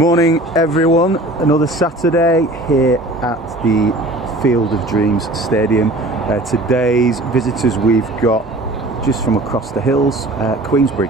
Morning everyone, another Saturday here at the Field of Dreams Stadium. Today's visitors we've got just from across the hills, Queensbury,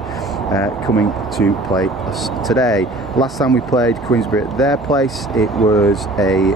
coming to play us today. Last time we played Queensbury at their place, it was a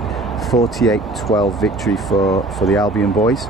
48-12 victory for the Albion boys.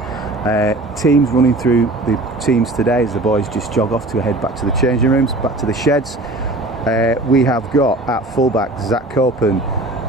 Teams running through the teams today as the boys just jog off to head back to the changing rooms, back to the sheds. We have got at fullback Zach Copen.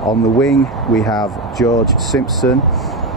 On the wing we have George Simpson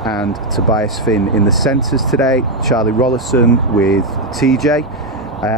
and Tobias Finn. In the centres today, Charlie Rollerson with TJ.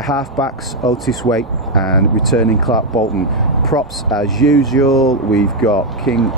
Halfbacks Otis Waite and returning Clark Bolton. Props as usual, we've got King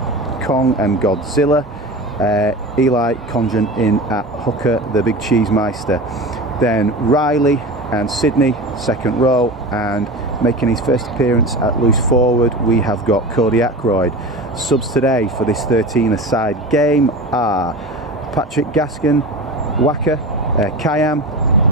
Kong and Godzilla. Eli Conjun in at hooker, the big cheese meister. Then Riley and Sydney, second row, and making his first appearance at loose forward, we have got Cody Ackroyd. Subs today for this 13-a-side game are Patrick Gaskin, Wacker, Kayam,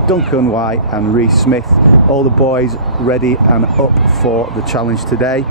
Duncan White and Reece Smith. All the boys ready and up for the challenge today.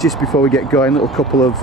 Just before we get going, little couple of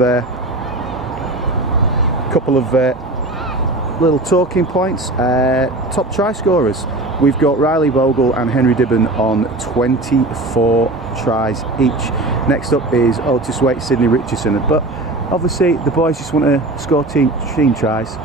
little talking points. Top try scorers. We've got Riley Vogel and Henry Dibben on 24 tries each. Next up is Otis Waite, Sydney Richardson. But obviously the boys just want to score team tries.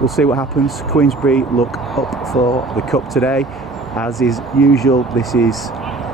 We'll see what happens. Queensbury look up for the cup today. As is usual, this is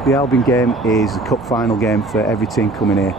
the Albion game is the cup final game for every team coming here.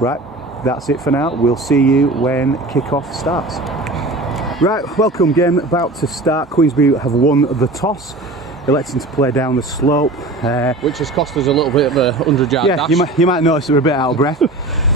Right, that's it for now. We'll see you when kick-off starts. Right, welcome, game about to start. Queensbury have won the toss, electing to play down the slope. Which has cost us a little bit of a 100-yard dash. You might notice we're a bit out of breath.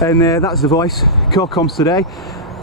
And that's the voice, co-coms today.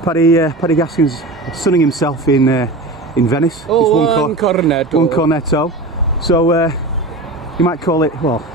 Paddy Gaskin's sunning himself in Venice. Oh, one cornetto. So you might call it, well,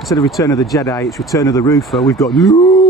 instead of Return of the Jedi, it's Return of the Roofer. We've got Luke.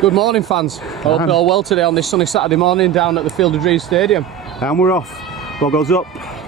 Good morning, fans. Hope you're all well today on this sunny Saturday morning down at the Field of Dreams Stadium. And we're off. Ball goes up.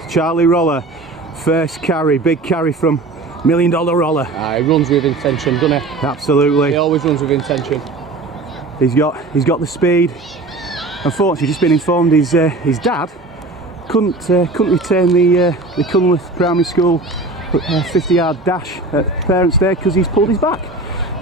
Charlie Roller, first carry, big carry from $1 Million Roller. He runs with intention, doesn't he? Absolutely. He always runs with intention. He's got the speed. Unfortunately, just been informed his dad couldn't retain the Cunliffe Primary School 50-yard dash at Parents' Day because he's pulled his back.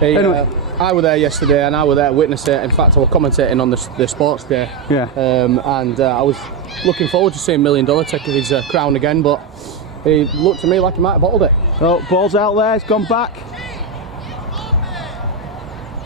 Anyway. I was there yesterday and I was there to witness it. In fact, I was commentating on the sports day. Yeah. And I was looking forward to seeing $1 Million take his crown again, but he looked to me like he might have bottled it. Oh, ball's out there, it's gone back.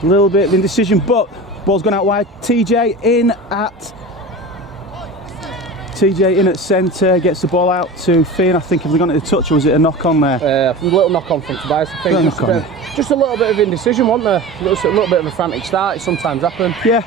A little bit of indecision, but ball's gone out wide. TJ in at centre, gets the ball out to Finn. I think have they gone to the touch or was it a knock on there? A little knock on from Tobias. I think just a little bit of indecision, wasn't there? A little bit of a frantic start. It sometimes happens. Yeah,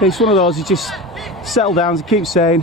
it's one of those. You just settle down. As I keep saying,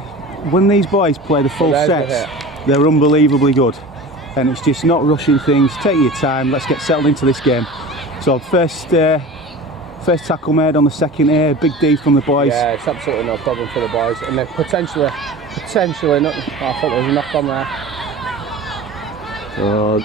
when these boys play the full sets, they're unbelievably good, and it's just not rushing things. Take your time. Let's get settled into this game. So first tackle made on the second here. Big D from the boys. Yeah, it's absolutely no problem for the boys, and they're potentially not. I thought there was a knock on there.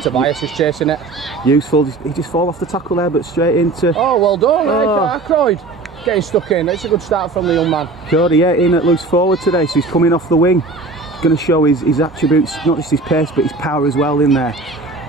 Tobias is chasing it. Useful. He just fall off the tackle there, but straight into. Oh, well done, Ackroyd. Getting stuck in. It's a good start from the young man. Cody, yeah, in at loose forward today, so he's coming off the wing. He's going to show his attributes, not just his pace, but his power as well in there.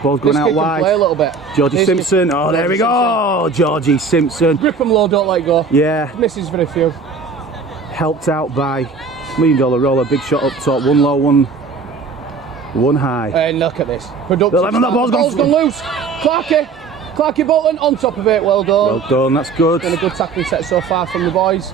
Ball's going out wide. Play a little bit. Georgie Simpson. Oh, there we go. Georgie Simpson. Grip him low, don't let go. Yeah. Misses very few. Helped out by $1 Million Roller. Big shot up top. One low, one high. And look at this. Productive. The ball's gone loose. Clarky Bolton on top of it. Well done. Well done. That's good. Been a good tackling set so far from the boys.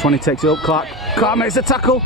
20 takes it up. Clark makes a tackle.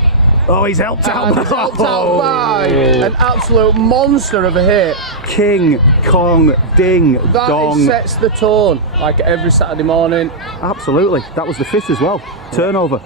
Oh, he's helped out. He's helped out by an absolute monster of a hit. King Kong Ding Dong. That sets the tone, like every Saturday morning. Absolutely. That was the fifth as well. Turnover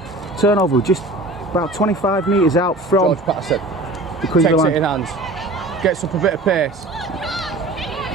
just about 25 metres out from George Patterson. Takes it in hands. Gets up a bit of pace.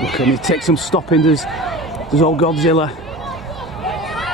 Look, and he takes some stopping. There's old Godzilla.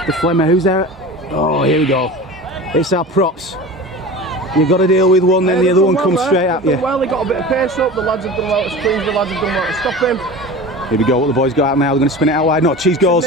The Flemmer, who's there? Oh, here we go. It's our props. You've got to deal with one, then the other one comes straight at you. Well, they got a bit of pace up. The lads have done well to squeeze. The lads have done well to stop him. Here we go, what the boys got out now, they're going to spin it out wide. No, Cheese goes.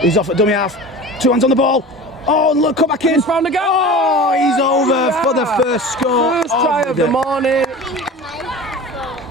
He's off at dummy half. 2 hands on the ball. Oh, look, come back in. He's found a goal. Oh, he's over for the first score. First try of the morning.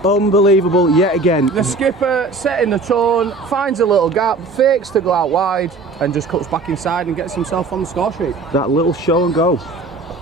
Unbelievable, yet again. The skipper setting the tone, finds a little gap, fakes to go out wide, and just cuts back inside and gets himself on the score sheet. That little show and go.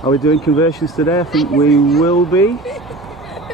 Are we doing conversions today? I think we will be.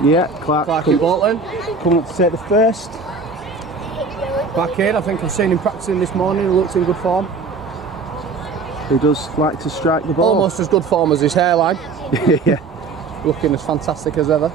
Yeah, Clark in Bolton. Coming up to take the first. Back in, I think I've seen him practicing this morning, he looks in good form. He does like to strike the ball. Almost as good form as his hairline. Yeah. Looking as fantastic as ever.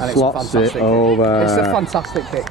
And Slots it over. It's a fantastic kick.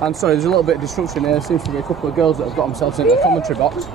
And sorry, there's a little bit of destruction here. There seems to be a couple of girls that have got themselves into the commentary box,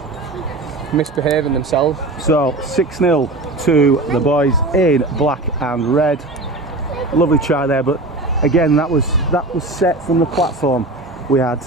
misbehaving themselves. So 6-0 to the boys in black and red. Lovely try there, but again that was set from the platform. We had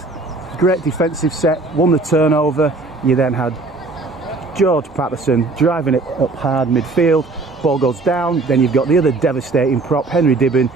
great defensive set, won the turnover. You then had George Patterson driving it up hard midfield. Ball goes down. Then you've got the other devastating prop, Henry Dibbin,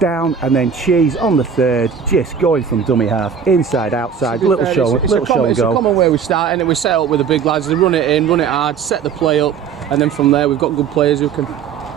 down, and then Cheese on the third, just going from dummy half, inside, outside, little show and go. It's a common way we start, and we set up with the big lads. They run it in, run it hard, set the play up, and then from there we've got good players who can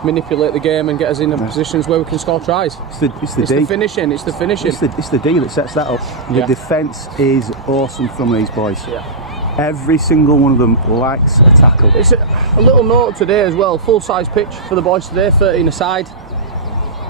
manipulate the game and get us in the positions where we can score tries. It's the finishing. It's the finishing. It's the D that sets that up. The defence is awesome from these boys. Yeah. Every single one of them likes a tackle. It's a little note today as well. Full-size pitch for the boys today, 13 aside.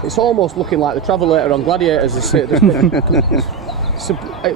It's almost looking like the Travelator on Gladiators. It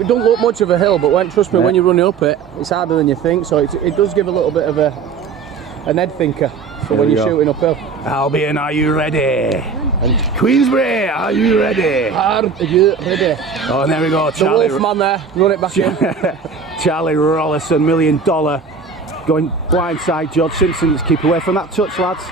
don't look much of a hill, but trust me, when you're running up it, it's harder than you think. So it does give a little bit of an head thinker for when you're shooting uphill. Albion, are you ready? And Queensbury, are you ready? Are you ready? Oh, and there we go, Charlie. The Wolfman there, run it back in. Charlie Rollison, $1 million. Going blindside, George Simpson. Let's keep away from that touch, lads.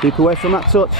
Keep away from that touch.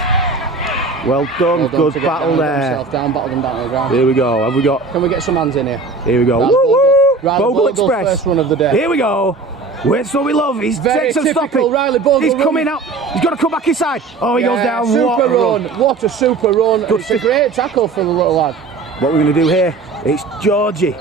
Well done, good battle there. Battle them down to the ground. Here we go, have we got... Can we get some hands in here? Here we go. Woo-woo! Bogle Express. First run of the day. Here we go. Where's what we love? He's very typical Riley Bogle. He's coming out. He's got to come back inside. Oh, he goes down. Super run. What a super run. It's a great tackle for the little lad. What we're going to do here, it's Georgie.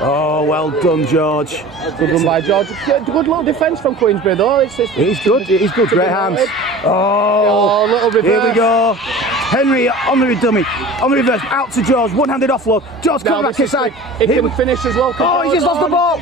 Oh, well done, George. Good run by George. Good little defence from Queensbury, though. He's good. He's good. Great hands. Oh, little reverse. Here we go. Henry on the dummy, on the reverse, out to George. One-handed offload. George coming back inside. He can finish as well. Oh, he just lost the ball.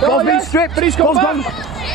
Ball's been stripped. But he's come back.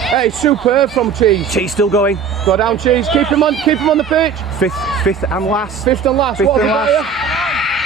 Hey, superb from Cheese. Cheese still going. Go down, Cheese. Keep him on the pitch. Fifth and last. Fifth and last. What have we got here?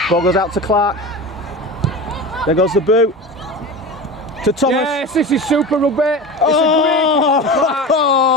Ball goes out to Clark. There goes the boot. To Thomas. Yes, this is Super Rugby.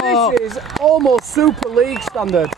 This is almost Super League standard.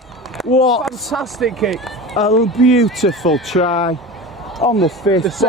What? Fantastic kick. A beautiful try. On the fifth,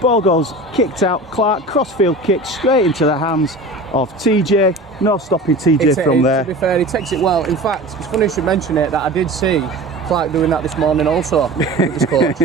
ball goes kicked out. Clark, crossfield kick straight into the hands of TJ. No stopping TJ from there. To be fair, he takes it well. In fact, it's funny you should mention it that I did see Clark doing that this morning also with his coach,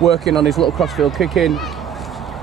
working on his little crossfield kicking.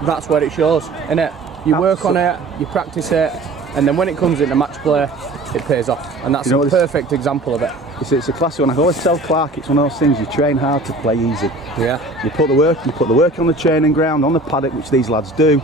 That's where it shows, innit? You work on it, you practice it, and then when it comes into match play, it pays off. And that's a perfect example of it. It's a classy one. I always tell Clark it's one of those things, you train hard to play easy. Yeah. You put the work on the training ground, on the paddock, which these lads do.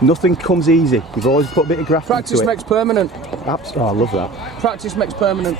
Nothing comes easy. You've always put a bit of graft into it. Practice makes permanent. Oh, I love that. Practice makes permanent,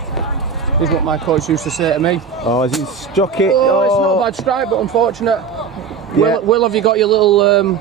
is what my coach used to say to me. Oh, has he struck it? Oh, it's not a bad strike, but unfortunate. Yeah. Will, have you got your little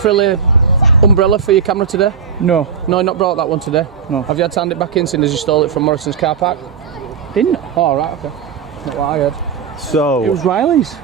frilly umbrella for your camera today? No. No, not brought that one today? No. Have you had to hand it back in since you stole it from Morrison's car park? Didn't. Oh, right, okay. Not what I heard. So... It was Riley's.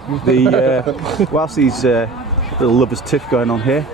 Whilst these little lovers tiff going on here,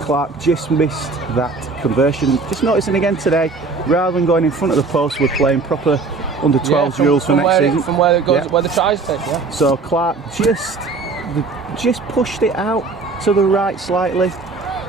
Clark just missed that conversion. Just noticing again today, rather than going in front of the post, we're playing proper under 12s rules for next season. From where it goes, where the tries take, yeah. So Clark just pushed it out to the right slightly.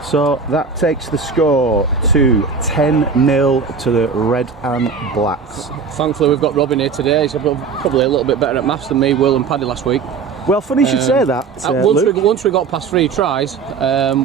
So that takes the score to 10-0 to the red and blacks. Thankfully we've got Robin here today. He's probably a little bit better at maths than me, Will and Paddy last week. Well, funny you should say that. Once we got past 3 tries,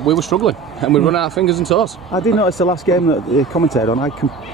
we were struggling and we run out of fingers and toes. I did notice the last game that they commentated on, I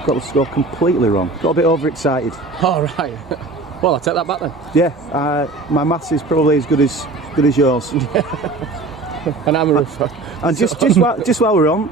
got the score completely wrong. Got a bit overexcited. All right. Well, I'll take that back then. Yeah, my maths is probably as good as yours. And I'm a roofer. And just while we're on,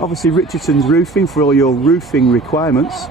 obviously Richardson's Roofing for all your roofing requirements.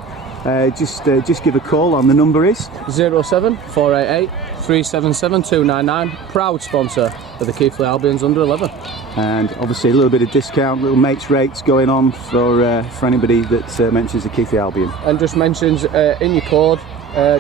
Just give a call on the number is 07488 377 299. Proud sponsor of the Queensbury Albion's under 11. And obviously a little bit of discount, little mates rates going on for anybody that mentions the Queensbury Albion. And just mentions in your code,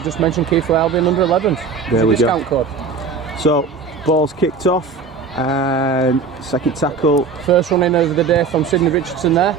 just mention Queensbury Albion under 11. There we discount go. Code. So ball's kicked off and second tackle. First run in of the day from Sydney Richardson there.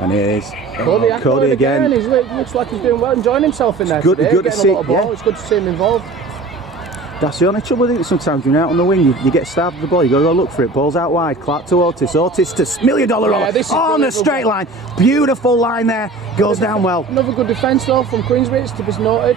And here's Cody again. He looks like he's doing well, enjoying himself in there Good today, to getting see. a lot of ball. It's good to see him involved. That's the only trouble with it sometimes when you're out on the wing, you get starved of the ball, you got to go look for it. Ball's out wide, Clark to Otis, Otis to $1 million on the straight line. Beautiful line there, goes down well. Another good defence though from Queensbury, it's to be noted.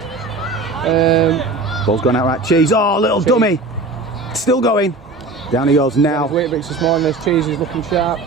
Ball's gone out right, Cheese, little dummy. Still going, down he goes now. Weetabix this morning, this Cheese is looking sharp.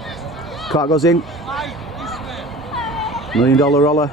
Clark goes in. $1 million roller.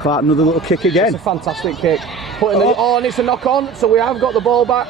Clark, another little kick again. It's a fantastic kick. And it's a knock on, so we have got the ball back.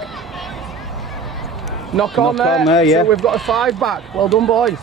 Knock on there, yeah. So we've got a 5 back. Well done, boys.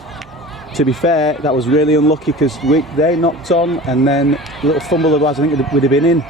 To be fair, that was really unlucky because they knocked on and then a little fumble otherwise I think it would have been in.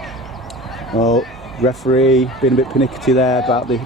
Oh, referee being a bit pernickety there about the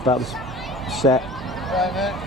set.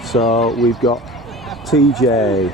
So we've got TJ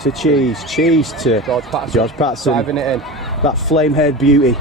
to Cheese to George Patterson. Driving it in. That flame-haired beauty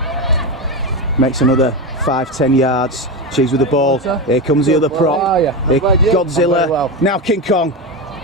makes another 5-10 yards. Cheese with the ball. Here comes the other prop. Here, Godzilla. Now King Kong.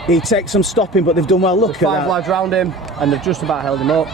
He takes some stopping, but they've done well. Look at that. 5 lads round him, and they've just about held him up.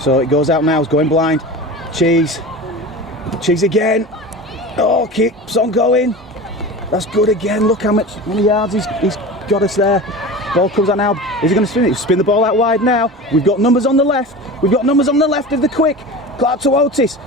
So it goes out now. He's going blind. Cheese again. Oh, keeps on going. That's good again. Look how many yards he's got us there. Ball comes out now. Is he going to spin it? Spin the ball out wide now. We've got numbers on the left. We've got numbers on the left of the quick. Clark to Otis.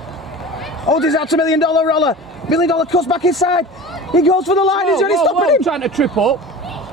Otis out to $1 million roller. $1 million cuts back inside. He goes for the line. Is there any stopping him? Trying to trip up.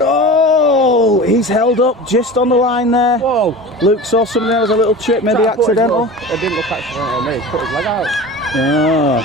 Oh, he's held up just on the line there. Whoa. Luke saw something there was a little trip, maybe accidental. It didn't look accidental on me. He put his leg out. Oh.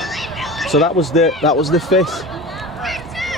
So that was the fifth.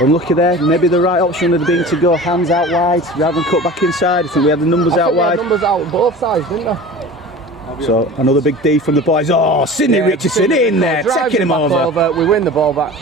Unlucky there. Maybe the right option would have been to go hands out wide rather than cut back inside. I think we had the numbers out wide. Numbers out both sides, didn't they? So another big D from the boys. Oh, Sydney Richardson in there, taking him over. We win the ball back.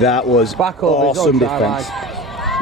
That was back over awesome defence.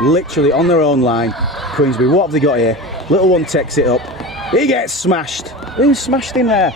Literally on their own line. Queensbury, what have they got here? Little one takes it up. He gets smashed. Who smashed him there?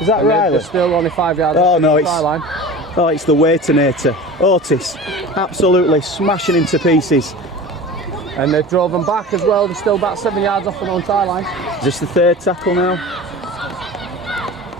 Is that Riley? They're still only 5 yards. Oh no, it's the Waitonator. Otis, absolutely smashing him to pieces. And they drove them back as well. They're still about 7 yards off the own try line. Is this the third tackle now?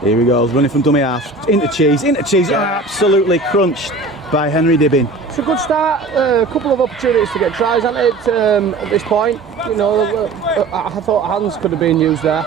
Here he goes, running from dummy half. Into Cheese. Absolutely crunched by Henry Dibbin. It's a good start. A couple of opportunities to get tries at it at this point. You know, I thought hands could have been used there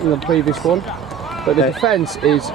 in the previous one. But the defence is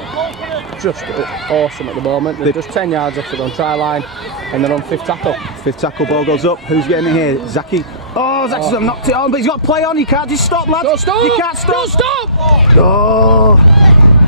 just awesome at the moment. They're just 10 yards off the own try line. And they're on fifth tackle. Fifth tackle, ball goes up. Who's getting it here? Zaki. Oh, Zaki's knocked it on, but he's got to play on. You can't just stop, lads. Don't stop. You can't stop. Don't stop. Oh,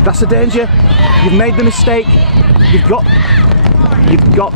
that's a danger. You've made the mistake. You've got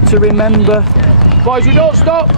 to remember. Boys, you don't stop.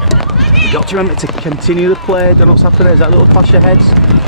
You've got to remember to continue the play. Don't know what's happening. Is that a little clash of heads?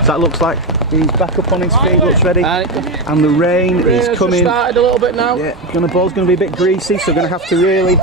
That looks like he's back up on his feet, looks ready. And the rain is coming. Started a little bit now. Yeah, the ball's going to be a bit greasy, so we're going to have to really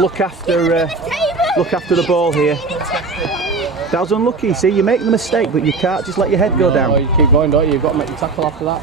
look after the ball here. That was unlucky. See, you make the mistake, but you can't just let your head go down. You keep going, don't you? You've got to make the tackle after that.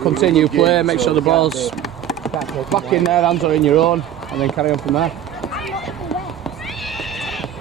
Continue play. Make sure the ball's back in there. Hands are in your own, and then carry on from there.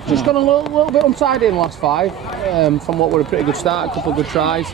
Just gone a little bit untidy in the last 5 from what were a pretty good start, a couple of good tries.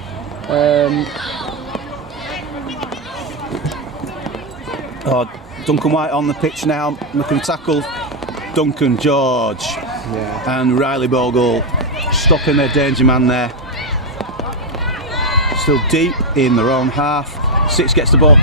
Duncan White on the pitch now, looking to tackle Duncan George and Riley Bogle stopping their danger man there. Still deep in their own half. 6 gets the ball.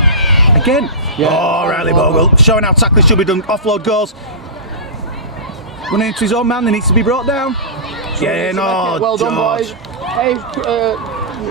Again, Yeah. Oh, Riley Bogle, showing how tackling should be done. Offload goes. Running into his own man, they needs to be brought down. So yeah, no, well done, George. boys. Hey,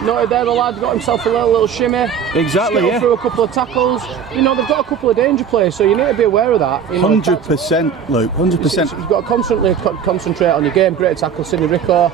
noted there, the lad got himself a little shimmy. Exactly, yeah. Through a couple of tackles. You know, they've got a couple of danger players, so you need to be aware of that. 100%, Luke, 100%. You've got to constantly concentrate on your game. Great tackle, Sidney Rico.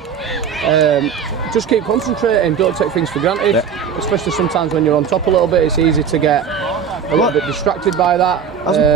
Just keep concentrating, don't take things for granted. Yeah. Especially sometimes when you're on top a little bit, it's easy to get a little bit distracted by that.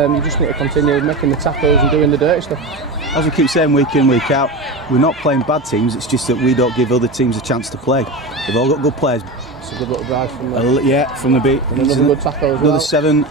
You just need to continue making the tackles and doing the dirty stuff. As we keep saying week in, week out, we're not playing bad teams, it's just that we don't give other teams a chance to play. They've all got good players. It's a good little drive from the... Yeah, from the beat. And another good tackle as well. Another 7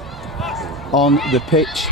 on the pitch.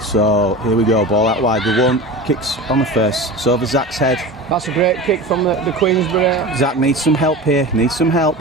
So, here we go, ball out wide. The one kicks on the first. So over Zach's head. That's a great kick from the Queensbury. Zach needs some help here, needs some help.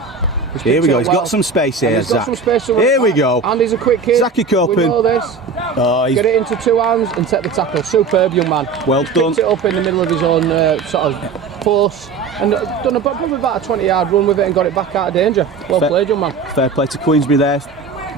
Here we go, he's got some space here, Zach. Some space here we go. And he's a quick kid. Zachy Copen. We know this. Oh, get it into 2 hands and take the tackle. Superb young man. Well done. Picked it up in the middle of his own sort of post and done probably about a 20-yard run with it and got it back out of danger. Well played, young man. Fair play to Queensbury there.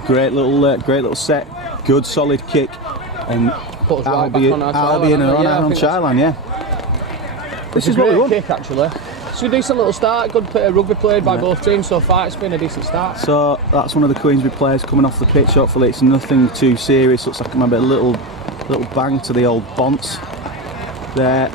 Great little set. Good solid kick. And Albion on Charline, yeah. This is what we want. Kick actually. It's a decent little start, good bit of rugby played by both teams so far, it's been a decent start. So that's one of the Queensbury players coming off the pitch, hopefully it's nothing too serious, looks like maybe a little bang to the old bonce there.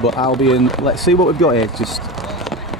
But Albion, let's see what we've got here, just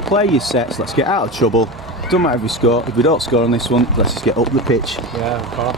play your sets, let's get out of trouble, doesn't matter if we score, if we don't score on this one, let's just get up the pitch. Yeah, of course.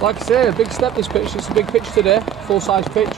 Like I say, a big step this pitch, it's a big pitch today, full size pitch.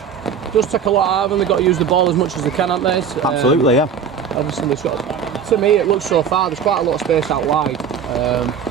Does take a lot out of them, they've got to use the ball as much as they can, haven't they? Absolutely, yeah. Obviously, to me, it looks so far, there's quite a lot of space out wide.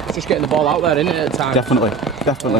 It's just getting the ball out there, isn't it, at the time? Definitely.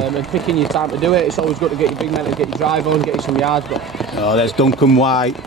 And picking your time to do it. It's always good to get your big men to get your drive on, get you some yards. But oh, there's Duncan White.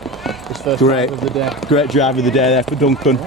His first drive of the day. Great drive of the day there for Duncan.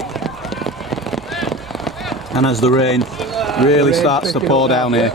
And as the rain really starts to pour down here,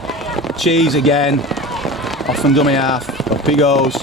Cheese again, off and dummy half, up he goes.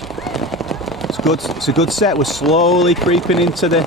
It's a good set. We're slowly creeping into the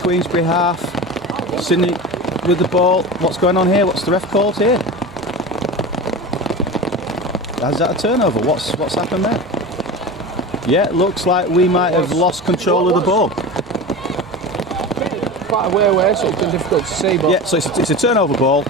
Queensbury half. Sidney with the ball. What's going on here? What's the ref called here? Is that a turnover? What's happened there? Yeah, it looks like we might have lost control of the ball. Quite a way away, so it's been difficult to see. But yeah, so it's a turnover ball.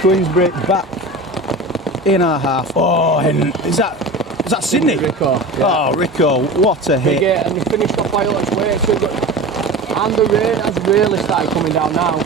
Queensbury back in our half. Oh, and is that Sidney? Rico. Yeah. Oh, Rico, what a hit. And we finished off by Otis way. So and the rain has really started coming down now.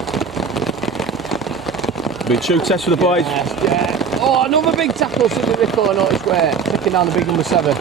Big true test for the boys. Yes. Oh, another big tackle, Sidney Rico and Otis way. Taking down the big number 7.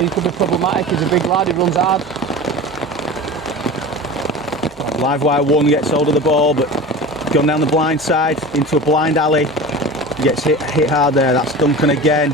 He could be problematic, he's a big lad, he runs hard. Live wire 1 gets hold of the ball, but gone down the blind side into a blind alley. Gets hit hard there. That's Duncan again.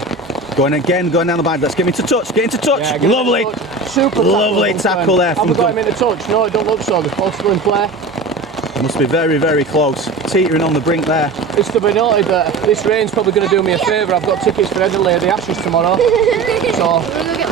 Going down the blind. Let's get him into touch. Get into touch. Yeah, lovely. Super lovely tackle there. Have we got him into touch? No, it don't look so. The ball's still in play. Must be very, very close. Teetering on the brink there. It's to be noted that this rain's probably going to do me a favour. I've got tickets for Edinburgh, the Ashes tomorrow. So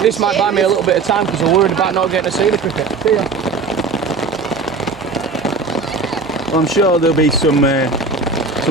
this might buy me a little bit of time because I'm worried about not getting to see the cricket. See ya. Well, I'm sure there'll be some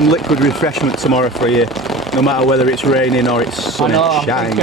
liquid refreshment tomorrow for you, no matter whether it's raining or it's sunny shining.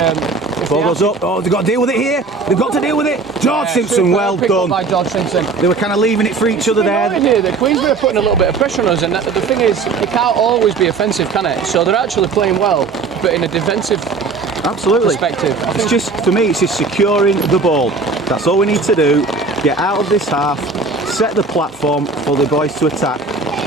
Ball goes up. Oh, they've got to deal with it here. They've got to deal with it. George Simpson, well done. By George Simpson. They were kind of leaving it for each other there. Here, the Queensbury are putting a little bit of pressure on us, and the thing is, it can't always be offensive, can it? So they're actually playing well, but in a defensive perspective. It's just, for me, it's just securing the ball. That's all we need to do. Get out of this half, set the platform for the boys to attack.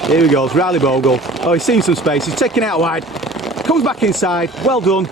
Here he goes, Riley Bogle. Oh, he's seen some space. He's taking it out wide. Comes back inside. Well done.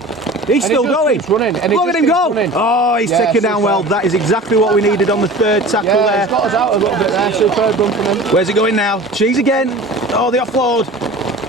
He's still going. Running. Look at him go. Oh, he's taken down well. That is exactly what we needed on the third tackle there. He's got us out a little bit there. Superb run from him. Where's he going now? Cheese again. Oh, the offload.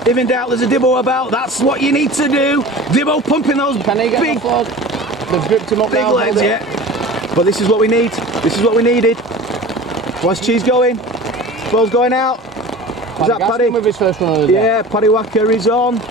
If in doubt, there's a Dibbo about. That's what you need to do. Dibbo pumping those Can he get big offload? They've gripped him up big now, legs, yeah. But this is what we need. This is what we needed. Where's Cheese going? Ball's going out. Is that Paddy? With his first run of the day. Yeah, Paddy Wacker is on.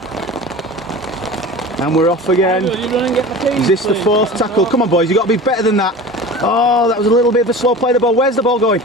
And we're off again. Is this the fourth tackle? Come on, boys, you've got to be better than that. Oh, that was a little bit of a slow play of the ball. Where's the ball going?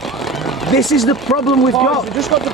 This is the problem we've got. Just got to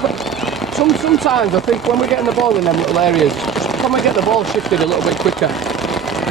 Sometimes I think when we're getting the ball in them little areas, can we get the ball shifted a little bit quicker?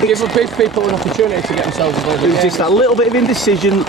Give people an opportunity to get themselves involved. It was just that little bit of indecision,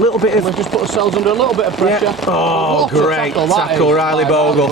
little bit of... We've just put ourselves under a little bit of pressure. Yeah. Oh, great tackle, Riley Bogle.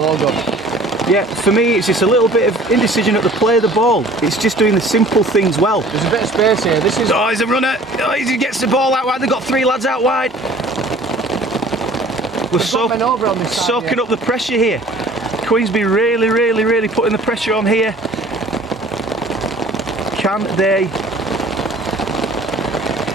Yeah, for me it's just a little bit of indecision at the play of the ball. It's just doing the simple things well. There's a bit of space here. This is... Oh, he's a runner. Oh, he gets the ball out wide. They've got 3 lads out wide. We're soaking up the pressure here. Queensbury really putting the pressure on here. Can they?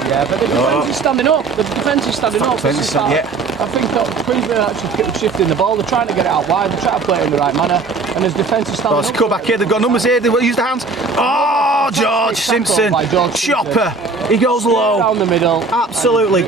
Yeah, but the defence is standing up. The defence is standing up. I think that Queensbury are actually shifting the ball. They're trying to get it out wide. They're trying to play it in the right manner. And as defence is standing up. Let's cut back here. They've got numbers here. They will use the hands. Oh, George Simpson. Chopper. He goes low. Down the middle. Absolutely.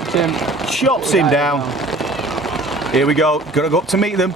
Chops him down. Here we go. Got to go up to meet them.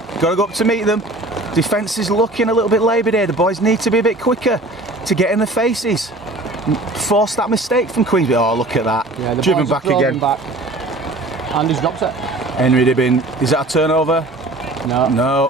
Defence is looking a little bit laboured here. The boys need to be a bit quicker to get in the faces. Force that mistake from Queensbury. Oh, look at that. Yeah, the driven back again. And he's dropped it. Henry Dibbin. Is that a turnover? No.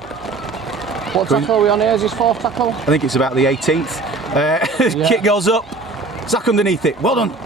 What tackle are we on here? Is his 4th tackle? I think it's about the 18th. Kick goes up. Zach underneath it. Well done.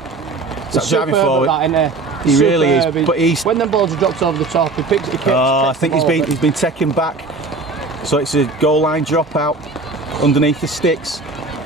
Zach driving forward. That, isn't he? He really is. But he's... When them balls are dropped over the top, he picks it. I think he's been taken back. So it's a goal line dropout underneath the sticks.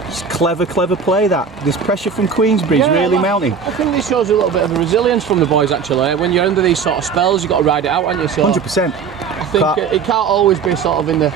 It's clever play that. This pressure from Queensbury is really mounting. I think this shows a little bit of a resilience from the boys actually. When you're under these sort of spells, you've got to ride it out, haven't you? So 100%. I think it can't always be sort of in the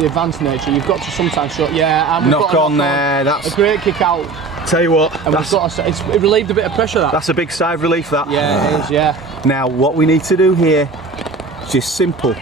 advanced nature. You've got to sometimes show, and we've knock on there. That's a great kick out. Tell you what, and it relieved a bit of pressure. That's a big sigh of relief. That. Yeah, it is. Yeah. Now what we need to do here is just simple,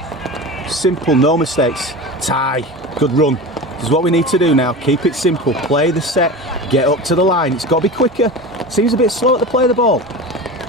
no mistakes. Tie, good run. This is what we need to do now. Keep it simple. Play the set. Get up to the line. It's got to be quicker. Seems a bit slow at the play of the ball.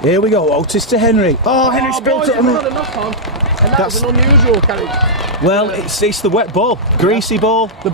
Here we go. Otis to Henry. Oh, Henry spilt it. And that was an unusual carry. Well, it's the wet ball, greasy ball. The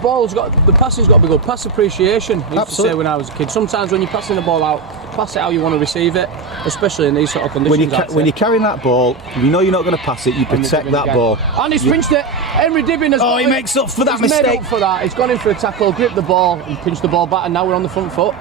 passing's got to be good. Pass appreciation. I used to say when I was a kid. Sometimes when you're passing the ball out, pass it how you want to receive it, especially in these sort of conditions. When you're carrying that ball, you know you're not going to pass it. You protect that ball. And he's pinched it. Henry Dibbin has. Oh, he makes up for that mistake. Made up for that. He's gone in for a tackle, gripped the ball, and pinched the ball back, and now we're on the front foot.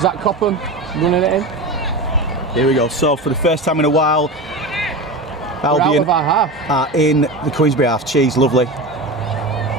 Zach Copham running it in. Here we go. So for the first time in a while, Albion are in the Queensbury half. Cheese, lovely.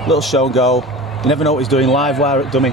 Little show and go. You never know what he's doing. Live wire at dummy.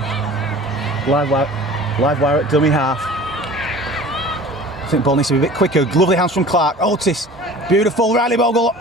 Live wire at dummy half. I think the ball needs to be a bit quicker. Lovely hands from Clark. Otis. Beautiful. Riley Bogle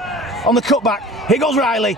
on the cutback. Here goes Riley.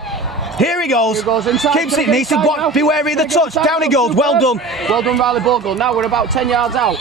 Here he goes. Keeps it. Needs to block. Be wary of the touch. Down he goes. Well done. Well done, Riley Bogle. Now we're about 10 yards out.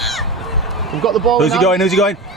We've got the ball. Who's he going?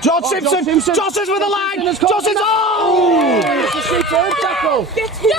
George Simpson! Simpson's with the line! George Simpson! Oh! It's a superb tackle!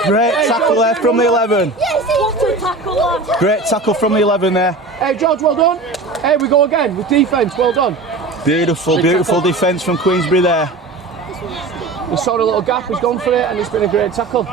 Great tackle there from the 11. What a tackle! Great tackle from the 11 there. Hey George, well done. Hey, we go again with defence, well done. Beautiful defence from Queensbury there. He saw a little gap, he's gone for it, and it's been a great tackle.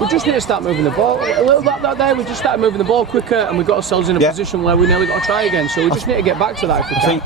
We just need to start moving the ball. A little that there, we just started moving the ball quicker, and we got ourselves in a position where we nearly got to try again. So we just need to get back to that if we can. I think,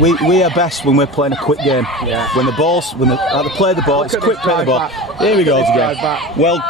Luke, we are best when we're playing a quick game. Yeah. When the play the ball, it's quick play the ball. Here we go again. Well,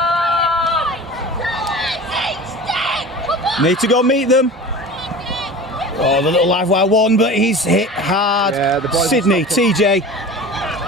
need to go meet them. Oh, the little live wire one, but he's hit hard. Yeah, the boys Sydney, TJ.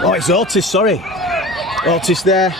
Oh, it's Otis, sorry. Otis there.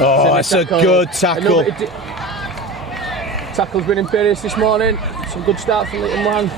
Oh, it's a good tackle. Tackle's been imperious this morning. Some good start from Little Man.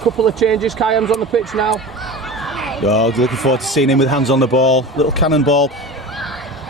Couple of changes. Kayam's on the pitch now. Oh, looking forward to seeing him with hands on the ball. Little cannonball.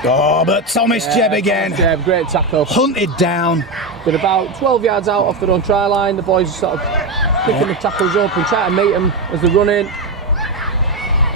Oh, but Thomas Jebb again. Jebb, great tackle. Hunted down. Been about 12 yards out off their own try line. The boys are sort of picking the tackles up and trying to meet them as they're running.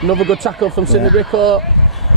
Another good tackle from Sidney Rickle.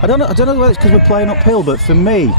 I don't know whether it's because we're playing uphill, but for me,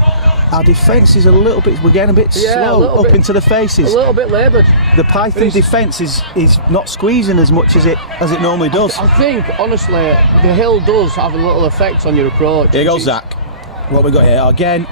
our defence is we're getting a bit slow up into the faces. A little bit laboured. The Python defence is not squeezing as much as it normally does. I think, honestly, the hill does have a little effect on your approach. Here goes Zach. What we got here? Again,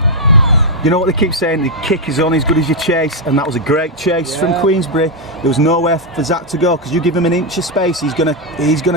you know what they keep saying, the kick is only as good as your chase, and that was a great chase from Queensbury. There was nowhere for Zach to go, because you give him an inch of space, he's gonna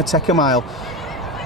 take a mile.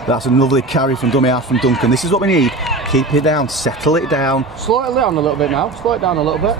That's a lovely carry from dummy half from Duncan. This is what we need. Keep it down, settle it down. Slow it down a little bit now. Slow it down a little bit.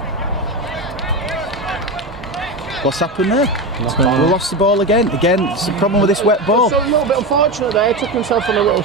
What's happened there? We lost the ball again. Again, it's the problem with this wet ball. So a little bit unfortunate there. He took himself on a little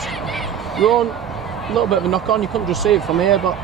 run, a little bit of a knock on. You couldn't just see it from here, but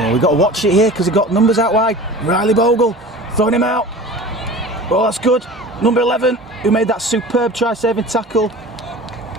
Yeah, we've got to watch it here because he got numbers out wide. Riley Bogle throwing him out. Oh, that's good. Number 11, who made that superb try-saving tackle,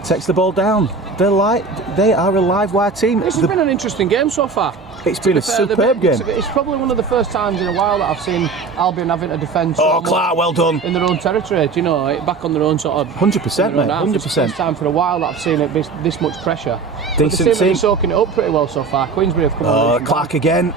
takes the ball down. They are a live wire team. This has been an interesting game so far. It's been a superb game. It's probably one of the first times in a while that I've seen Albion having to defend. Oh, Clark, well done. In their own territory, do you know, back on their own sort of. 100%, mate. 100%. It's the first time for a while that I've seen it this much pressure. Decent but they seem to team. be soaking it up pretty well so far. Queensbury have come on. Oh, Clark again.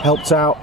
Helped out.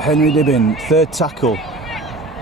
Henry Dibbin, third tackle.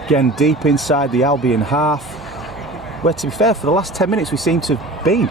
Again, deep inside the Albion half. Where, to be fair, for the last 10 minutes we seem to have been.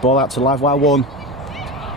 Ball out to live wire 1.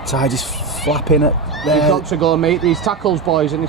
Ty just flapping at there. You've got to go and meet these tackles, boys, and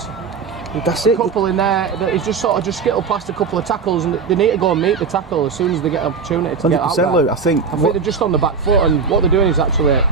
That's a it. couple in there that he's just sort of just skittled past a couple of tackles, and they need to go and meet the tackle as soon as they get an opportunity to get out 100%, there. Luke. I think they're just on the back foot, and what they're doing is actually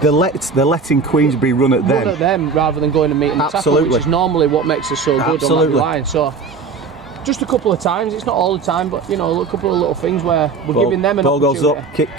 they're letting Queensbury run at them. run at them rather than going and meeting the tackle, Absolutely. which is normally what makes us so good Absolutely. on that line. So just a couple of times, it's not all the time, but you know, a couple of little things where we're giving them an ball opportunity. goes up, kick,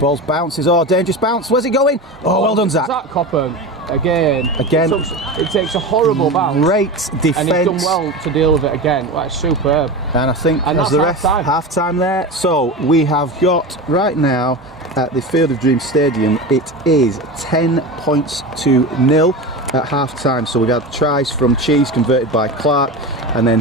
ball's bounces. Oh, dangerous bounce. Where's it going? Oh, well done, Zach. Zach Copham again. Again. It takes a horrible bounce. Great defence. And he's done well to deal with it again. That's superb. And I think And as that's the ref, half-time. half-time there. So we have got right now at the Field of Dreams Stadium, it is 10 points to 0 at half-time. So we've had tries from Cheese converted by Clark, and then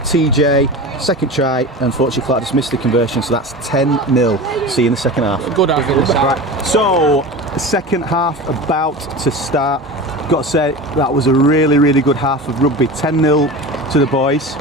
TJ, second try. Unfortunately, Clark just missed the conversion, so that's 10-0. See you in the second half. Good half in the side. Right, so second half about to start. Got to say, that was a really, really good half of rugby. 10-0 to the boys.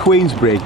Queensbury,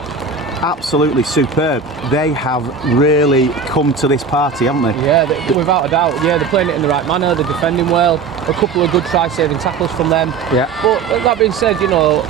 absolutely superb. They have really come to this party, haven't they? Yeah, without a doubt. Yeah, they're playing it in the right manner. They're defending well. A couple of good try-saving tackles from them. Yeah. But that being said, you know,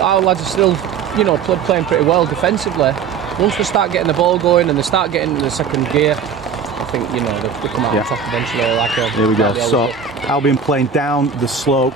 our lads are still, you know, playing pretty well defensively. Once they start getting the ball going and they start getting into the second gear, I think, you know, they come out on top eventually. Here we go. So Albion playing down the slope.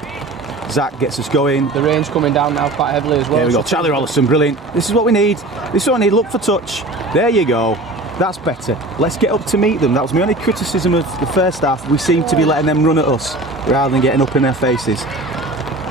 Zach gets us going. The rain's coming down now quite heavily as well. Here we go. Charlie Rollison, brilliant. This is what we need. This is what I need. Look for touch. There you go. That's better. Let's get up to meet them. That was my only criticism of the first half. We seem to be letting them run at us rather than getting up in their faces.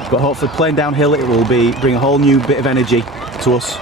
But hopefully playing downhill it will bring a whole new bit of energy to us.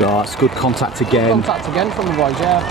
Oh, that's good contact again. Contact again from the boys, yeah.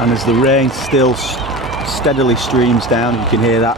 And as the rain still steadily streams down, you can hear that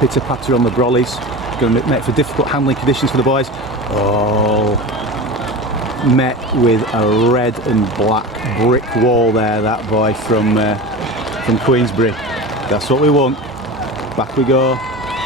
pitter patter on the brollies. Going to make for difficult handling conditions for the boys. Oh, met with a red and black brick wall there, that boy from Queensbury. That's what we want. Back we go.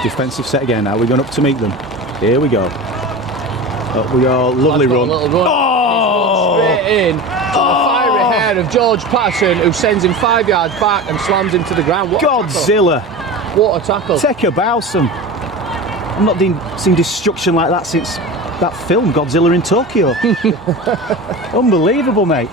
Defensive set again. Now we're going up to meet them. Here we go. Up we go. Lovely run. Oh! Straight in. Of George Patterson, who sends him 5 yards back and slams him to the ground. What Godzilla! What a tackle! Take a bow, some. I've not seen destruction like that since that film, Godzilla in Tokyo. Unbelievable, mate.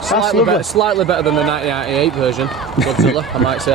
Slightly better than the 1998 version, Godzilla, I might say.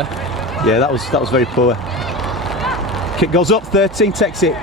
Yeah, that was very poor. Kick goes up, 13 takes it.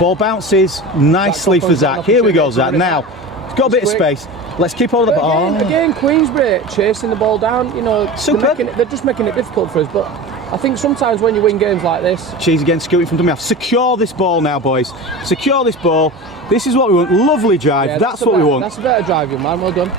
Ball bounces nicely for Zach. Here we go, Zach. Now, it's got a bit of space. Let's keep hold of the ball. Again, Queensbury chasing the ball down. You know, they're just making it difficult for us. But I think sometimes when you win games like this, Cheese again scooting from the half. Secure this ball now, boys. Secure this ball. This is what we want. Lovely drive. yeah, that's what we want. That's a better drive, young man. Well done.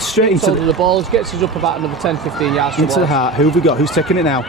Straight into the balls, gets us up about another 10-15 yards. Into the heart. Who have we got? Who's taking it now?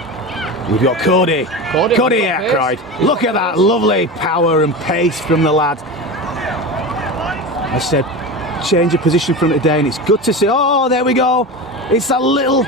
We've got Cody. Cody Ackroyd. Look at that lovely power and pace from the lad. I said, change of position from today, and it's good to see. Oh, there we go. It's that little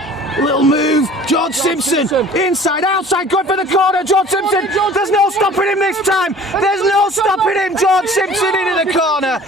move. George Simpson. Inside, outside, good for the corner. George Simpson. There's no stopping him this time. There's no stopping him. George Simpson into the corner.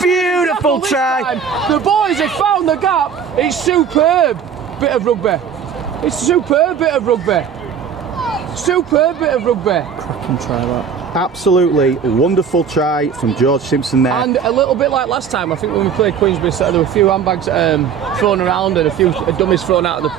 Beautiful try. The boys have found the gap. It's superb bit of rugby. It's a superb bit of rugby. Superb bit of rugby. Cracking try that. Absolutely wonderful try from George Simpson there. And a little bit like last time, I think when we played Queensbury, so there were a few handbags thrown around and a few dummies thrown out of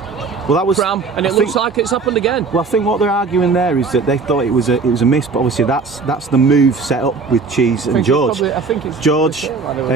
Well, that was Cram, and it looks like it's happened again. Well, I think what they're arguing there is that they thought it was a miss, but obviously that's the move set up with Cheese and George. I think it's George.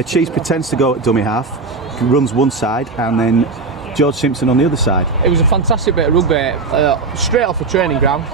Cheese pretends to go at dummy half, runs one side, and then George Simpson on the other side. It was a fantastic bit of rugby, straight off the training ground.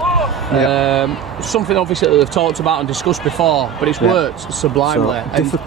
Something obviously that they've talked about and discussed before, but it's worked sublimely. So,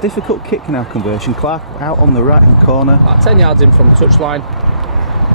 difficult kick now conversion. Clark out on the right hand corner. About 10 yards in from the touchline.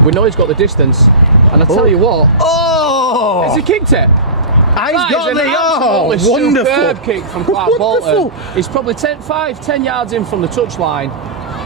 We know he's got the distance, and I tell you what. Oh! Has he kicked it? He's got the wonderful superb kick from Clark Bolton. He's probably 10 yards in from the touchline,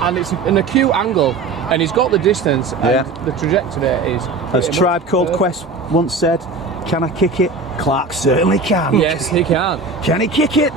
and it's an acute angle, and he's got the distance, and the trajectory is. As Tribe Called Quest once said, "Can I kick it?" Clark certainly can. Yes, he can. Can he kick it?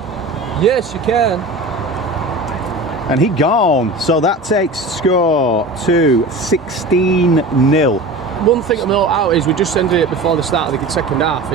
Yes, you can. And he gone. So that takes score to 16-0. One thing to note out is we just ended it before the start of the second half.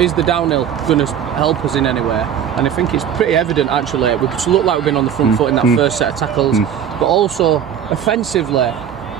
Is the downhill going to help us in any way? And I think it's pretty evident actually. We look like we've been on the front foot in that first set of tackles, but also offensively,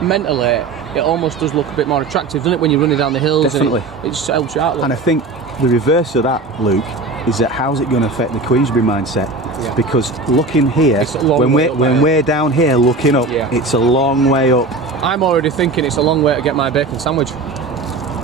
mentally, it almost does look a bit more attractive, doesn't it, when you're running down the hills? Definitely. And it just helps you out. And I think the reverse of that, Luke, is that how's it going to affect the Queensbury mindset? Yeah. Because looking here, when we're down here looking up, it's a long way up. I'm already thinking it's a long way to get my bacon sandwich.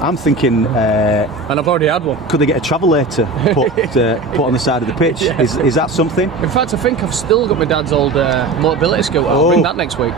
I'm thinking, and I've already had one. Could they get a travelator put on the side of the pitch? Yeah. Is that something? In fact, I think I've still got my dad's old mobility scooter. I'll bring that next week.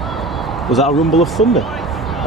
Was that a rumble of thunder,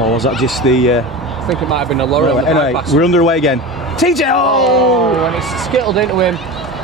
or was that just the? I think it might have been a lorry. Anyway, we're underway again. TJ, and it's skittled into him.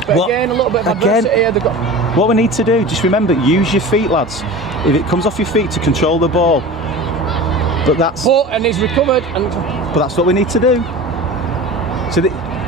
But again, a little bit of adversity here. What we need to do, just remember, use your feet, lads. If it comes off your feet, to control the ball. And he's recovered. But that's what we need to do. So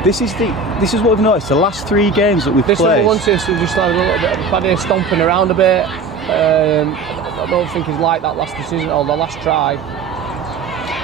this is what we've noticed. The last 3 games that we've played. This number one system just had a little bit of Paddy stomping around a bit. I don't think he's like that last decision or the last try.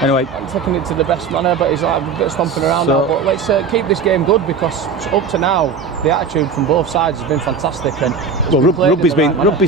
Anyway, I'm taking it to the best manner, but he's like a bit stomping around now. But let's keep this game good, because up to now the attitude from both sides has been fantastic. And rugby's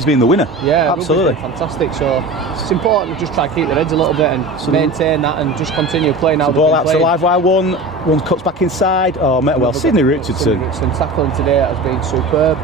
been the winner. Yeah, absolutely fantastic. So it's important to just try to keep their heads a little bit and maintain that, and just continue playing out. The ball out to live wire one cuts back inside. Oh, well, Sidney Richardson tackling today has been superb.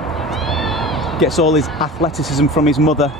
Gets all his athleticism from his mother.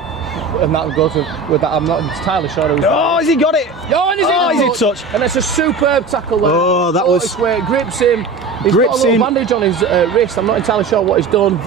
And that goes with that. I'm not entirely sure. Has he got it? Is he touch? And it's a superb tackle there. Oh, that was. Grips him. He's got a little bandage on his wrist. I'm not entirely sure what he's done,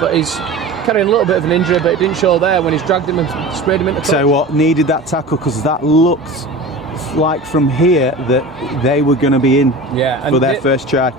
but he's carrying a little bit of an injury, but it didn't show there when he's dragged him and sprayed him into. Tell you what, needed that tackle, because that looked like from here that they were going to be in for their first try.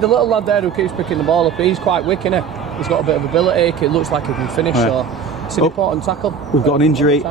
The little lad there who keeps picking the ball up, he's quite wick, isn't he? He's got a bit of ability. It looks like he can finish. Right. So it's an important tackle. We've got an injury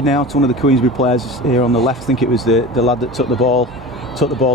now to one of the Queensbury players here on the left. I think it was the lad that took the ball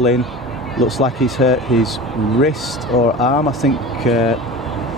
in. Looks like he's hurt his wrist or arm. I think the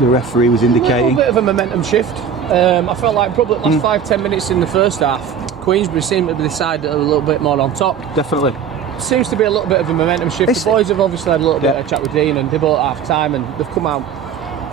referee was indicating. A little bit of a momentum shift. I felt like probably the last 5-10 minutes in the first half, Queensbury seemed to be the side that are a little bit more on top. Definitely. Seems to be a little bit of a momentum shift. The boys have obviously had a little bit of a chat with Dean and Dibble at half time, and they've come out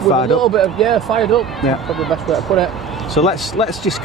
with a little bit of fired up. Yeah, probably the best way to put it. So let's just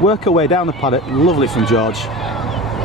work our way down the paddock. Lovely from George.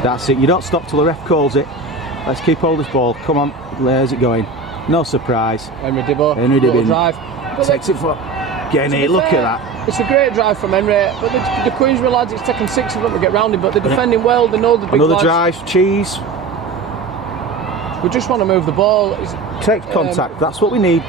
That's it. You don't stop till the ref calls it. Let's keep hold of this ball. Come on, where's it going? No surprise. Henry Dibble. Drive. Takes it for Genny. Look at that. It's a great drive from Henry. But the Queensbury lads, it's taken 6 of them to get round him, but they're defending well. They know the big Another lads. Drive. Cheese. We just want to move the ball. Take contact. That's what we need.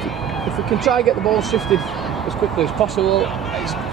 If we can try and get the ball shifted as quickly as possible.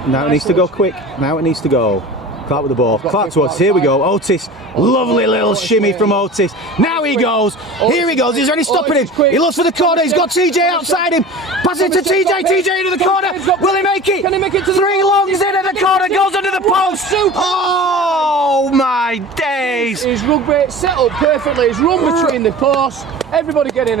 Now it needs to go quick. Now it needs to go. Clark with the ball. Clark to us. Here we go. Otis. Lovely little shimmy from Otis. Now he goes. Here he goes. Is there any stopping him? He looks for the corner. He's got TJ outside him. Pass it to TJ. TJ into the corner. Will he make it? Can he make it to the 3 longs into the corner. Goes under the post. Oh my days. His rugby set up perfectly. He's run between the posts. Everybody get in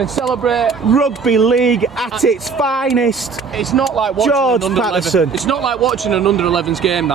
and celebrate. Rugby league at its finest. It's not like watching George an under Patterson. 11. It's not like watching an under 11's game.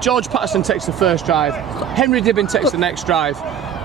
George Patterson takes the first drive. Henry Dibbin takes the next drive.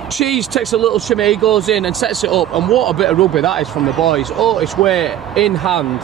Cheese takes a little shimmy. He goes in and sets it up. And what a bit of rugby that is from the boys. Otis Way in hand.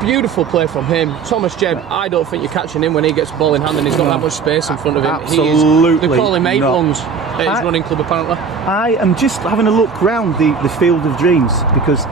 Beautiful play from him. Thomas Jebb, I don't think you're catching him when he gets the ball in hand and he's got that much space in front of him. Absolutely. They call him eight not. lungs at his running club, apparently. I am just having a look round the Field of Dreams because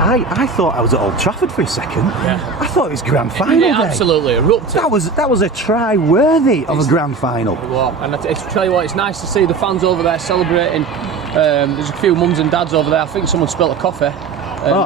I thought I was at Old Trafford for a second. Yeah. I thought it was grand final It day. absolutely erupted. That was a try worthy of a grand final. Wow. And I tell you what, it's nice to see the fans over there celebrating. There's a few mums and dads over there. I think someone spilt a coffee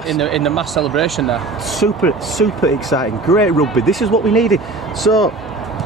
in the mass celebration there. Super exciting. Great rugby. This is what we needed. So,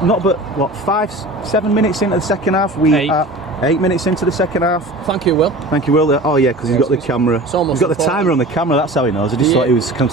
not but what 5-7 minutes into the second half. We are 8 minutes into the second half. Thank you, Will. Thank you, Will. Oh yeah, because he's got the camera. It's almost he's got the timer on the camera. That's how he knows. I just thought he was some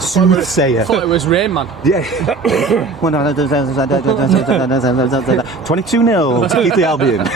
soothsayer. I thought it was Rain Man. Yeah. 22-0 to keep the Albion.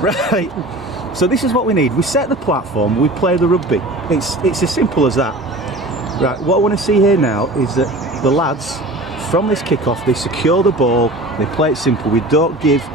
Right. So this is what we need. We set the platform. We play the rugby. It's as simple as that. Right. What I want to see here now is that the lads from this kick-off, they secure the ball. They play it simple. We don't give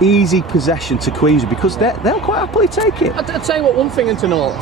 easy possession to Queensbury because they'll quite happily take it. I'll tell you what, one thing to note,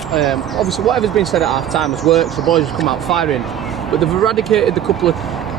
obviously whatever's been said at half time has worked, the boys have come out firing, but they've eradicated the couple of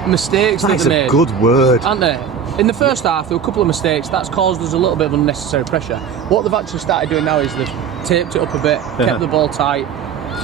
mistakes that they made. That's a good word. Aren't they? In the first half there were a couple of mistakes that's caused us a little bit of unnecessary pressure. What they've actually started doing now is they've taped it up a bit, kept the ball tight,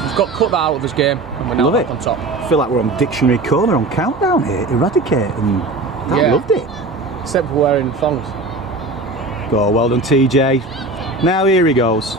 we've got cut that out of his game and we're now back on top. I feel like we're on Dictionary Corner on Countdown here. Eradicate, and I loved it. Except for wearing thongs. Oh, well done, TJ. Now here he goes.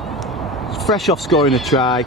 Fresh off scoring a try.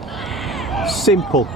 Simple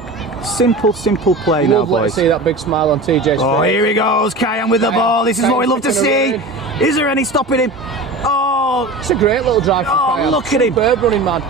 play now, boys. To see that big smile on TJ's face. Oh, here he goes, Kyan with the ball. This is what we love to see. Is there any stopping him? Oh, it's a great little drive from Kyan. Oh, look at him. Bird running, man.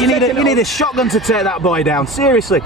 You need a shotgun to take that boy down, seriously.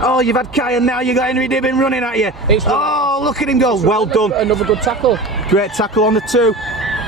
Oh, you've had Kyan, now you've got Henry Dibbin running at you. Oh, look at him go. Well done. Another good tackle. Great tackle on the 2.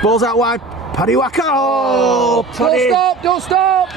Ball's out wide. Paddy Wacker. Oh, Paddy. Don't stop.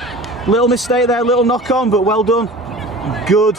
Little mistake there, little knock on, but well done. Good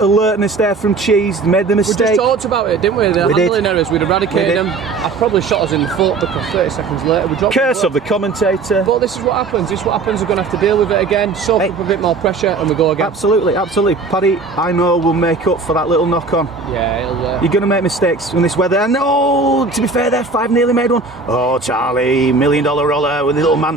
alertness there from Cheese. Made the mistake. We just talked about it, didn't we? The handling errors, we'd eradicated them. I probably shot us in the foot because 30 seconds later we dropped. Curse of the commentator. But this is what happens. We're going to have to deal with it again, soak up a bit more pressure, and we go again. Absolutely. Paddy, I know we'll make up for that little knock on. Yeah, you're going to make mistakes in this weather. And to be fair, there, 5 nearly made one. Oh, Charlie, $1 million roller with the little man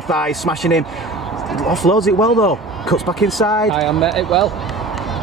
thigh smashing him. Offloads it well though. Cuts back inside. I met it well.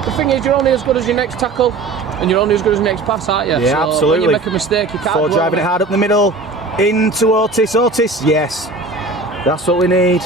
The thing is, you're only as good as your next tackle, and you're only as good as your next pass, aren't you? Yeah, so absolutely. When you make a mistake, you can't. Before driving it hard up the middle, into Otis. Yes, that's what we need.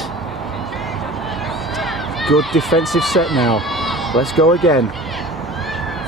Good defensive set now. Let's go again.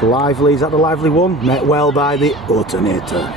Lively, is that the lively one? Met well by the alternator,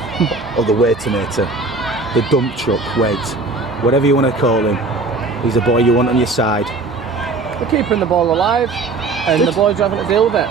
or the waitonator, the dump truck, whatever you want to call him. He's a boy you want on your side. We're keeping the ball alive. And the boys are having to deal with it.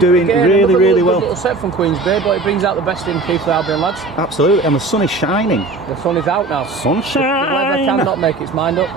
Doing really well. Little set from Queensbury, but it brings out the best in Keith the Albion lads. Absolutely, and the sun is shining. The sun is out now. Sunshine. The weather cannot make its mind up.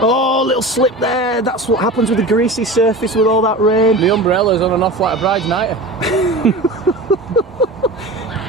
Oh, little slip there. That's what happens with the greasy surface with all that rain. The umbrella's on and off like a bride's nightie.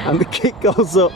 And the kick goes up.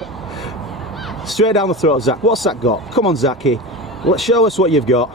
Straight down the throat of Zach. What's Zach got? Come on, Zachy. Let's show us what you've got.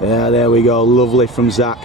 Yeah, there we go. Lovely from Zach.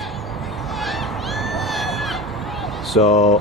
So,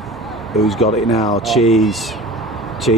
who's got it now? Cheese,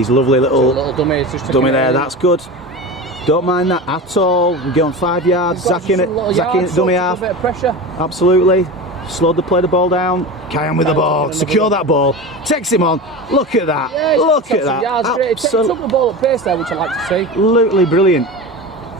lovely little dummy there. That's good. Don't mind that at all. We go on 5 yards. Zach in it, dummy half. A bit of pressure. Absolutely. Slowed the play the ball down. Kyan with the ball. Secure that ball. Takes him on. Look at that. Yeah, look at that. He took the ball at pace there, which I like to see. Absolutely brilliant.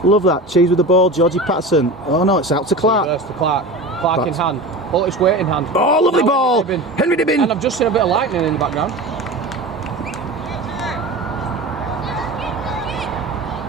Love that. Cheese with the ball. Georgie Patterson. Oh no, it's out to Clark. Reverse to Clark. Clark in hand. Otis weight in hand. Oh, lovely ball. Henry Dibbin. And I've just seen a bit of lightning in the background.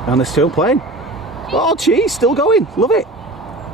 And they're still playing. Oh, Cheese, still going. Love it.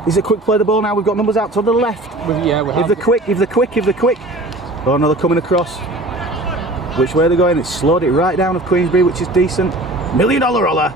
Is it quick play the ball now? We've got numbers out to the left. Yeah, we have. If they're quick. Oh no, they're coming across. Which way are they going? It's slowed it right down of Queensbury, which is decent. $1 million roller.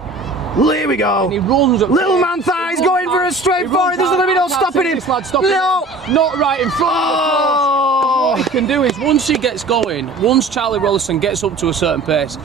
Here we go. And he runs up. Little man thighs going for a straight forward. There's going to be no stopping him. No, not right in front of the What he can do is once he gets going, once Charlie Rollison gets up to a certain pace,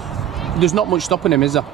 there's not much stopping him, is there?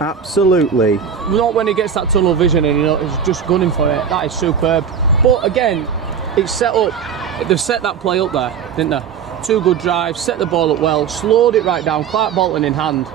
Absolutely. Not when he gets that tunnel vision and he's just gunning for it. That is superb. But again, it's set up. They've set that play up there, didn't they? 2 good drives, set the ball up well, slowed it right down, Clark Bolton in hand.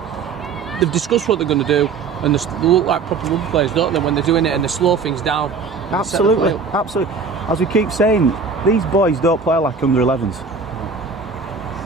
They've discussed what they're going to do, and they look like proper rugby players, don't they, when they're doing it and they slow things down. Absolutely, absolutely. As we keep saying, these boys don't play like under 11s.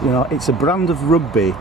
You know, it's a brand of rugby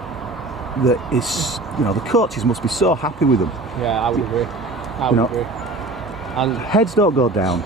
that is, you know, the coaches must be so happy with them. Yeah, I would agree. I would agree. And heads don't go down.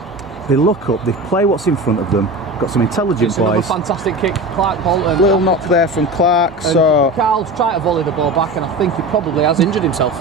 They look up, they play what's in front of them. Got some intelligent it's another boys. fantastic kick, Clark Bolton. Little knock there from Clark. And so Carl's trying to volley the ball back, and I think he probably has injured himself.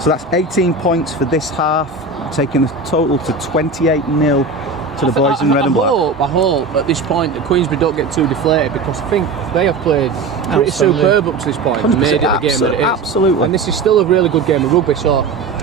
So that's 18 points for this half, taking the total to 28-0 to the boys in red and black. I hope at this point that Queensbury don't get too deflated, because I think they have played pretty superb up to this point and made it the game that it is. Absolutely. And this is still a really good game of rugby, so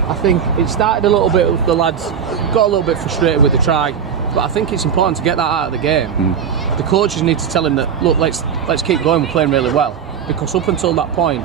I think it started a little bit with the lads, got a little bit frustrated with the try, but I think it's important to get that out of the game. The coaches need to tell him that, look, let's keep going, we're playing really well, because up until that point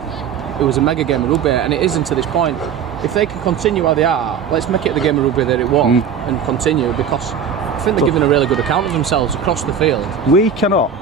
it was a mega game of rugby, and it isn't to this point. If they can continue how they are, let's make it the game of rugby that it was and continue, because I think they're giving a really good account of themselves across the field. We cannot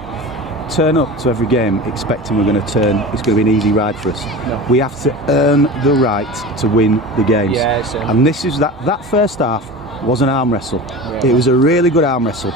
turn up to every game expecting we're going to turn, it's going to be an easy ride for us. No. We have to earn the right to win the games. Yeah, and this is that first half was an arm wrestle. Yeah. It was a really good arm wrestle.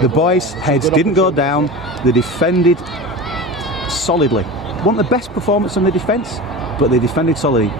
The boys' heads didn't go down, they defended solidly. Wasn't the best performance on the defence, but they defended solidly.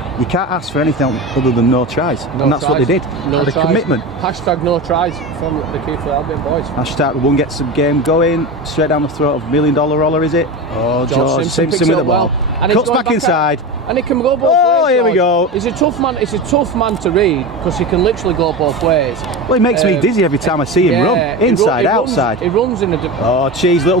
You can't ask for anything other than no tries, and that's what they did. No and tries. Commitment. Hashtag no tries from the Queensbury Albion boys. Hashtag one gets the game going, straight down the throat of $1 Million Roller, is it? Oh, George Simpson with the ball. And cuts back inside. And he can go both ways. Oh, here we go. He's a tough man. It's a tough man to read, because he can literally go both ways. Well, he makes me dizzy every time I see him run. Inside, outside. He runs in a... Oh, cheese, little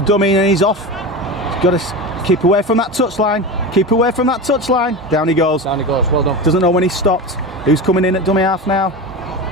dummy, and he's off. He's got to keep away from that touchline. Keep away from that touchline. Down he goes. Down he goes. Well done. Doesn't know when he stopped. Who's coming in at dummy half now?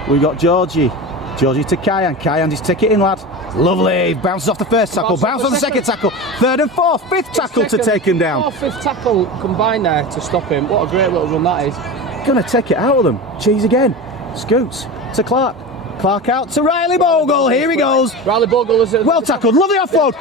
We've got Georgie. Georgie to Kyan. Kyan just tick it in, lad. Lovely. Bounces off the first tackle. Bounces off the second tackle. Third and fourth. Fifth tackle to take him down. Fourth, fifth tackle combined there to stop him. What a great little run that is. Gonna take it out of them. Cheese again. Scoots to Clark. Clark out to Riley Bogle. Here he goes. Riley Bogle is well tackled. Lovely offload.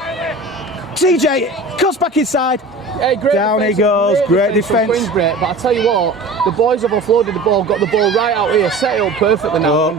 TJ cuts back inside. Hey, great down defense, he goes. Great defence. Queensbury, but I tell you what, the boys have offloaded the ball, got the ball right out here, set it up perfectly now.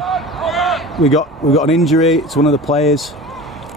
We got an injury to one of the players.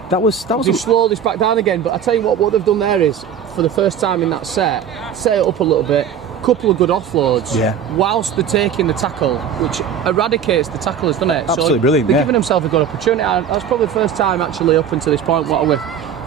That was just slow this back down again. But I tell you what they've done there is, for the first time in that set it up a little bit. Couple of good offloads, whilst they're taking the tackle, which eradicates the tacklers, doesn't it? Absolutely brilliant. They're giving themselves a good opportunity. That's probably the first time actually up until this point. What are we,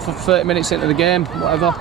for 30 minutes into the game, whatever.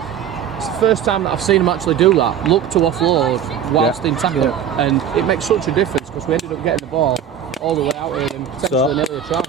It's the first time that I've seen them actually do that. Look to offload whilst in tackle, and it makes such a difference, because we ended up getting the ball all the way out here and potentially nearly a try.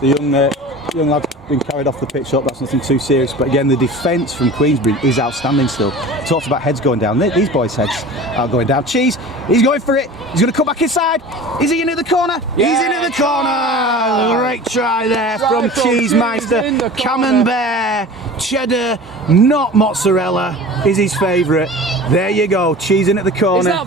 The young lad's been carried off the pitch up, that's nothing too serious, but again the defence from Queensbury is outstanding still. Talked about heads going down, these boys' heads are going down. Cheese, he's going for it, he's going to come back inside. Is he into the corner? Yeah. He's into the corner. Great try there from Cheesemeister. Camembert, cheddar, not mozzarella is his favourite. There you go, cheese in at the corner. Is that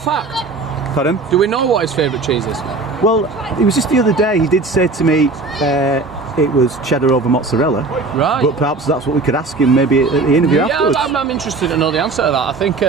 fact? Pardon? Do we know what his favourite cheese is? Well, it was just the other day, he did say to me it was cheddar over mozzarella. Right. But perhaps that's what we could ask him maybe at the interview afterwards. Yeah, I'm interested to know the answer to that. I think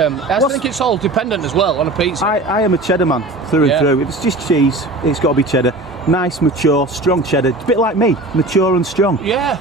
it's all dependent as well on a pizza. I am a cheddar man through and through. If it's just cheese, it's got to be cheddar. Nice, mature, strong cheddar. It's a bit like me, mature and strong. Yeah,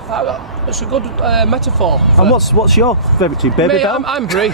it's a good metaphor. And what's your favourite cheese? Baby Me, Bell? I'm Brie.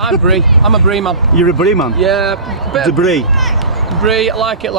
I'm Brie. I'm a Brie man. You're a Brie man? Yeah. The Brie? Brie, I like it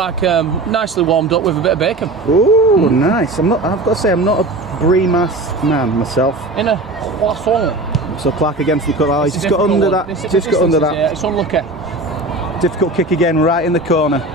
nicely warmed up with a bit of bacon. Ooh, nice. I've got to say, I'm not a Brie man myself. In a croissant. So Clark again for the cut. Oh, he's just got under that. Just got under that. Yeah, it's unlucky. Difficult kick again, right in the corner.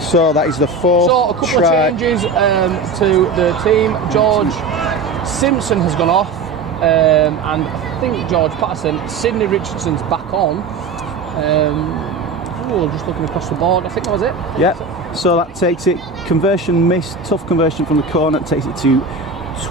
So that is the fourth. So a couple of changes to the team. George Simpson has gone off, and I think George Patterson. Sidney Richardson's back on. Just looking across the board, I think that was it. Yeah, so that takes it, conversion missed, tough conversion from the corner, takes it to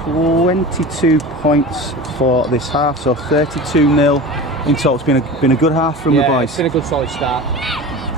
22 points for this half, so 32-0 in total. It's been a good half from the boys. It's been a good solid start.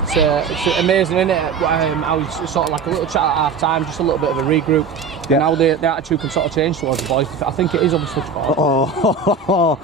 It's amazing, isn't it? How it's sort of like a little chat at half time, just a little bit of a regroup. And how the attitude can sort of change towards the boys. I think it is obviously sport. Oh.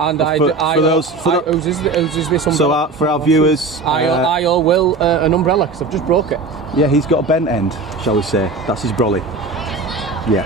And whose is this umbrella? So for our viewers, I owe Will an umbrella because I've just broke it. Yeah, he's got a bent end, shall we say? That's his brolly. Yeah.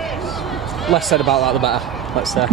Less said about that, the better. Let's say.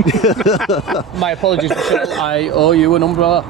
My apologies, Michelle. I owe you an umbrella.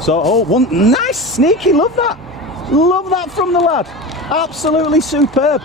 So, one nice, sneaky. Love that from the lad. Absolutely superb.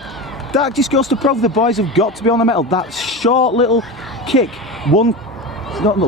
That just goes to prove the boys have got to be on the metal. That short little kick, what number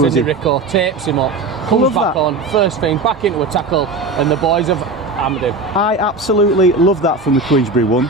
was it? Rico tapes him up, comes back on, first thing, back into a tackle, and the boys have hammered him. I absolutely love that from the Queensbury one.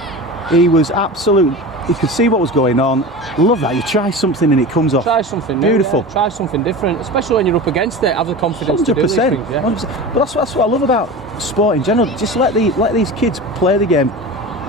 He was absolutely, he could see what was going on. Love that, you try something and it comes off. Try something new, beautiful. Yeah. Try something different, especially when you're up against it, have the confidence 100%, to do these things. Yeah. 100%. But that's what I love about sport in general. Just let these kids play the game,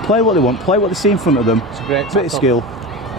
play what they want, play what they see in front of them. It's a great bit of skill.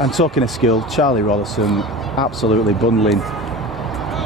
And talking of skill, Charlie Rollison absolutely bundling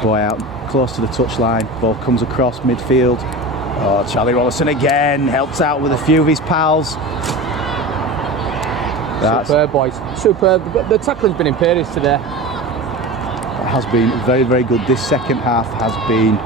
boy out close to the touchline. Ball comes across midfield. Oh, Charlie Rollison again helps out with a few of his pals. Superb, boys. Superb. The tackling's been imperious today. It has been very, very good. This second half has been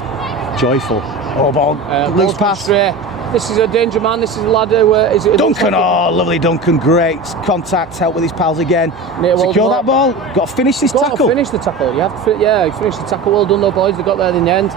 joyful. Oh, ball loose pass. Straight. This is a danger man. This is a lad who is it? Duncan, lovely Duncan, great contact, help with his pals again. Secure that ball. Got to finish this tackle. Got to finish the tackle. You have to, finish the tackle. Well done, though, boys. They got there in the end.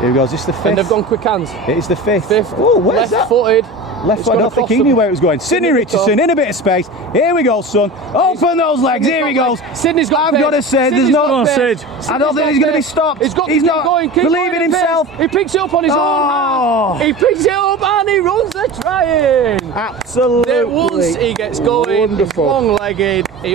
Here we go. Is this the fifth? And they've gone quick hands. It is the fifth. Oh, where's that? Left-footed. Left foot. I don't think he knew where it was going. Sidney Richardson in a bit of space. Here we go, son. Open those legs. Here he goes. Sydney's got. I've got to say, there's no Sid. I don't think he's going to be stopped. He's not going. Believe in himself. He picks it up on his own hand. He picks it up and he runs the train. Absolutely. Once he gets going, wonderful. Long-legged. He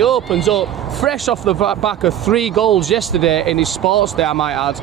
opens up, fresh off the back of 3 goals yesterday in his sports day, I might add.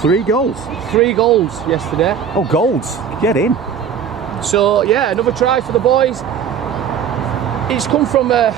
3 goals. 3 goals yesterday. Oh, goals. Get in. So, yeah, another try for the boys. It's come from a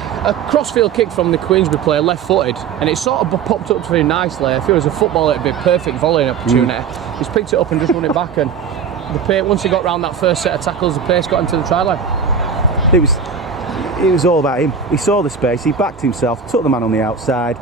crossfield kick from the Queensbury player, left-footed, and it sort of popped up very nicely. If it was a football, it'd be a perfect volleying opportunity. He's picked it up and just run it back, and once he got round that first set of tackles, the pace got into the try line. It was all about him. He saw the space, he backed himself, took the man on the outside,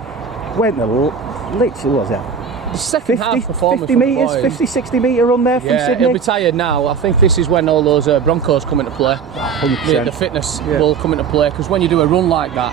went literally, what was that? The second half performance 50 metres, 50, 60 metre run there from Sydney. He'll be tired now. I think this is when all those Broncos come into play. 100%. The fitness will come into play, because when you do a run like that,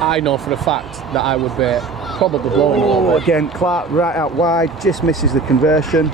I know for a fact that I would be probably blowing a little bit. Again, Clark right out wide, just misses the conversion.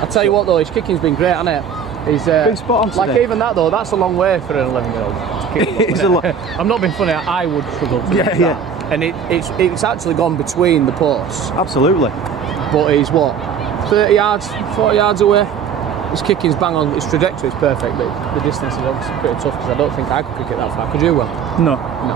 I'll tell you what though, his kicking's been great, hasn't it? He's been spot on today. Like even that though, that's a long way for an 11-year-old. I'm not being funny, I would struggle to do that. And it's actually gone between the posts. Absolutely. But he's what, 30 yards, 40 yards away. His kicking's bang on, his trajectory is perfect, but the distance is obviously pretty tough because I don't think I could kick it that far. Could you, Will? No. No.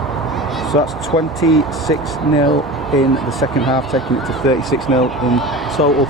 So that's 26-0 in the second half, taking it to 36-0 in total.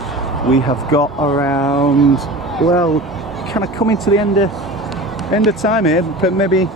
We have got around, well, kind of coming to the end of time here, but maybe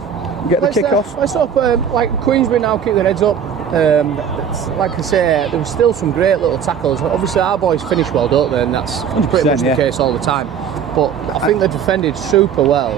get the kick-off. Let's hope like Queensbury now keep their heads up. Like I say, there was still some great little tackles. Obviously our boys finish well, don't they? And that's pretty much the case all the time. But I think they defended super well.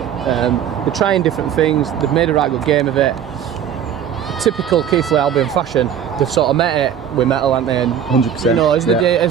They're trying different things. They've made a right good game of it. Typical Keighley Albion fashion. They've sort of met it with metal, haven't they? And 100%. You know, as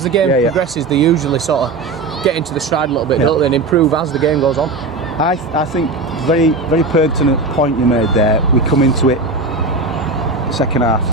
the game progresses, they usually sort of get into the stride a little bit, don't they? And improve as the game goes on. I think very, very pertinent point you made there. We come into it second half.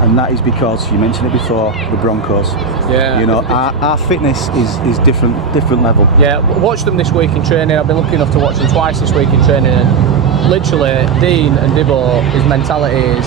And that is because you mentioned it before, the Broncos. Yeah. You know, our fitness is different level. Yeah, watched them this week in training. I've been lucky enough to watch them twice this week in training, and literally Dean and Dibbo, his mentality is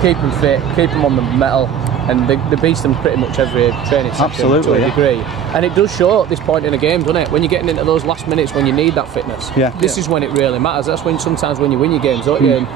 keep them fit, keep them on the metal, and they beat them pretty much every training session to a degree. And it does show at this point in a game, doesn't it? When you're getting into those last minutes when you need that fitness. This is when it really matters. That's when sometimes when you win your games, don't you?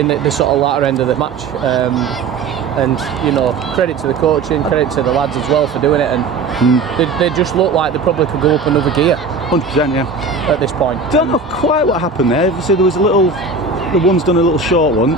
In the sort of latter end of the match. And you know, credit to the coaching, credit to the lads as well for doing it, and they just look like they probably could go up another gear. 100%, yeah. At this point, don't know quite what happened there. So there was the one's done a little short one.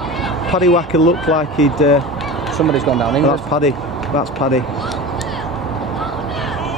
Paddy Wacker looked like he'd. Somebody's gone down. That's Paddy. That's Paddy.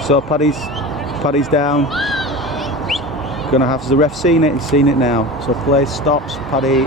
So Paddy's down. Gonna have the ref seen it? He's seen it now. So play stops. Paddy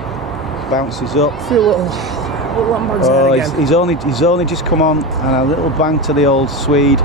bounces up. A few little handbags there Oh, again. he's only just come on, and a little bang to the old Swede.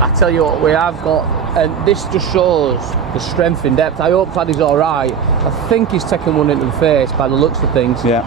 I tell you what, we have got, and this just shows the strength in depth. I hope Paddy's all right. I think he's taken one into the face by the looks of things. Yeah.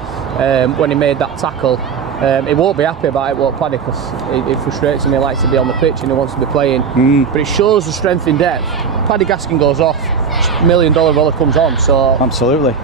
When he made that tackle, he won't be happy about it, won't Paddy, because it frustrates him. He likes to be on the pitch and he wants to be playing. But it shows the strength in depth. Paddy Gaskin goes off, $1 million roller comes on. So Absolutely.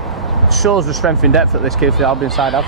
it shows the strength in depth that this kid for the Albion side have.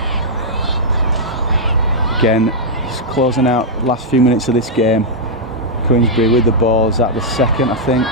Again, just closing out last few minutes of this game. Queensbury with the ball. Is that the second, I think?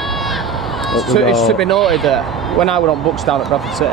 It's to be noted that when I went on books down at Bradford City.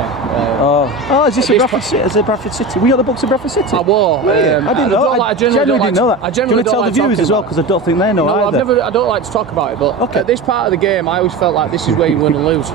Is this a Bradford City? Is it Bradford City? We got the books of Bradford City. I wore. I didn't know. I genuinely didn't know that. I Do you want to tell the viewers as well, because I don't think they know either. I don't like to talk about it, but at this part of the game, I always felt like this is where you win and lose.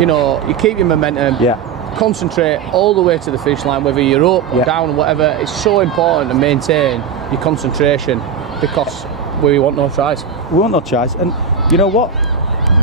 You know, you keep your momentum. Yeah. Concentrate all the way to the finish line, whether you're up or down or whatever. It's so important to maintain your concentration, because we want no tries. We want no tries, and you know what?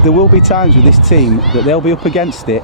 There will be times with this team that they'll be up against it,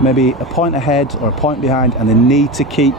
maybe a point ahead or a point behind, and they need to keep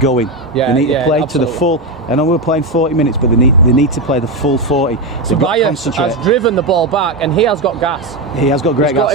going. They need to play to the full. I know we're playing 40 minutes, but they need to play the full 40. Tobias has driven the ball back, and he has got gas. He has got great gas.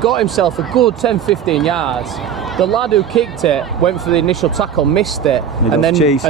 Got himself a good 10-15 yards. The lad who kicked it went for the initial tackle, missed it, and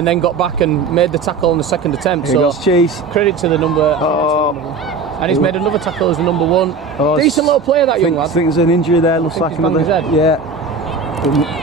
then got back and made the tackle on the second attempt. Here goes Cheese. Credit to the number. And he's made another tackle as the number one. Decent little player, that young lad. I think there's an injury there. Looks like another. Yeah.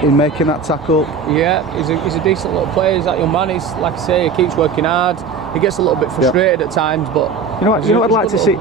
In making that tackle. Yeah, he's a decent little player. He's that young man. He's, like I say, he keeps working hard. He gets a little bit frustrated at times, but you know what I'd like to see.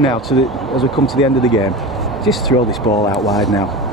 Now, as we come to the end of the game, just throw this ball out wide now.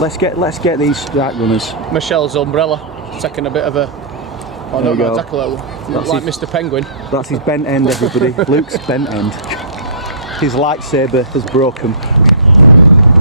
Let's get these strike runners. Michelle's umbrella taking a bit of a. I don't know, tackle like Mr. Penguin. That's his bent end, everybody. Luke's bent end. His lightsaber has broken.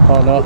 Oh no.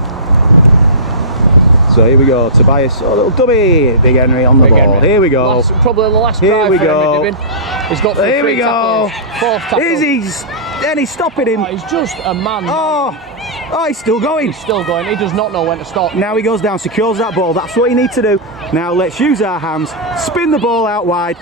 So here we go, Tobias, little dummy, Big Henry on the ball. Henry. Here we go. Probably the last here we for go. Henry Dibbin. He's got here we go. Fourth tackle. And he's stopping him. Oh, he's just a man. Oh, he's still going. He's still going. He does not know when to stop. Now he goes down, secures that ball. That's what you need to do. Now let's use our hands, spin the ball out wide.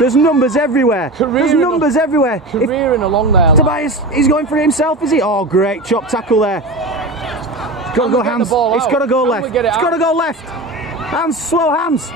There's numbers everywhere. Careering along there. Tobias, he's going for it himself, is he? Oh, great chop tackle there. It's got to go hands. It's got to go left. It's got to go left. Hands, slow hands.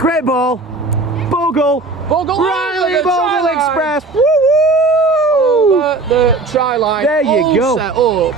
Great ball. Bogle. Riley Bogle Express. Woo woo! Over the try line. There you go. Set up.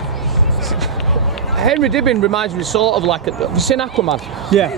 Henry Dibbin reminds me sort of like have you seen Aquaman? Yeah.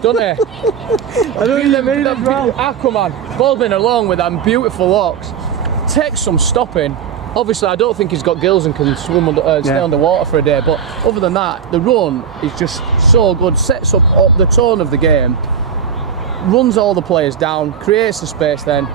Don't they? I don't think they as well. Aquaman, Baldwin along with them beautiful locks, takes some stopping. Obviously, I don't think he's got gills and can swim stay underwater for a day. But other than that, the run is just so good. Sets up the tone of the game. Runs all the players down. Creates the space then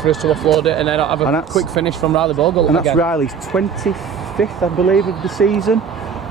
for us to offload it, and then have a quick finish from Riley Bogle. And that's Riley's 25th, I believe, of the season.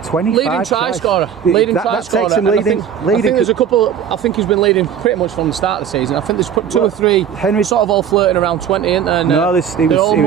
25 leading try scorer. Leading try scorer. I think there's a couple. I think he's been leading pretty much from the start of the season. I think there's two or three. Henry sort of all flirting around 20, isn't there? No, it was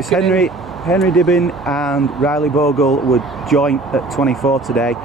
Henry Dibbin and Riley Bogle were joint at 24 today.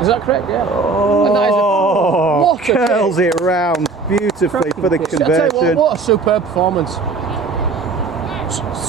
Is that correct? Yeah. Oh, curls it round beautifully for the conversion. I tell you what a superb performance.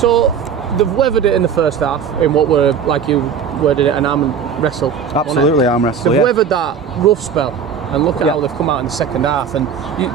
So they've weathered it in the first half in what were, like you worded it, an arm wrestle. Absolutely, arm wrestle. They've weathered that rough spell, and look at how they've come out in the second half. And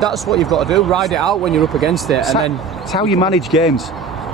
that's what you've got to do: ride it out when you're up against it. It's how you manage games,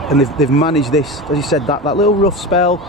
and they've managed this. As you said, that little rough spell,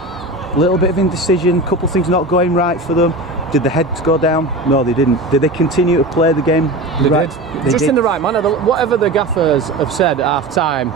a little bit of indecision, a couple of things not going right for them. Did the heads go down? No, they didn't. Did they continue to play the game? They did. Just in the right manner. Whatever the gaffers have said at half time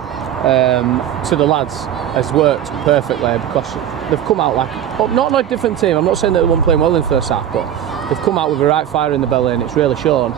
to the lads has worked perfectly, because they've come out like not a different team. I'm not saying that they weren't playing well in the first half, but they've come out with the right fire in the belly, and it's really shown.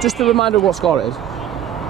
Just a reminder of what score it is.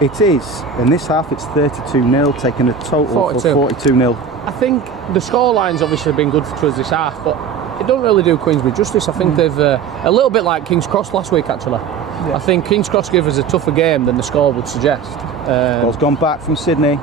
It is. In this half, it's 32-0, taking a total of 42-0. I think the scoreline's obviously been good for us this half, but it don't really do Queensbury justice. I think they've a little bit like King's Cross last week, actually. Yeah. I think King's Cross gave us a tougher game than the score would suggest. Ball's gone back from Sydney.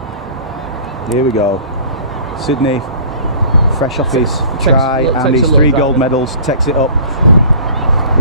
Here we go. Sydney, fresh off his try and his 3 gold medals, takes it up.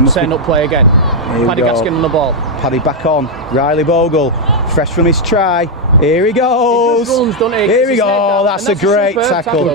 Setting up play again. Here we Paddy go. Gaskin on the ball. Paddy back on. Riley Bogle, fresh from his try. Here he goes. He just runs, doesn't he? Here we Gets his head go. down, That's a and great superb tackle.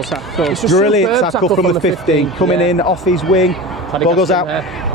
It's a Brilliant superb tackle from the 15. Coming Yeah. in off his wing. Paddy Bogle's Gaskin out. there.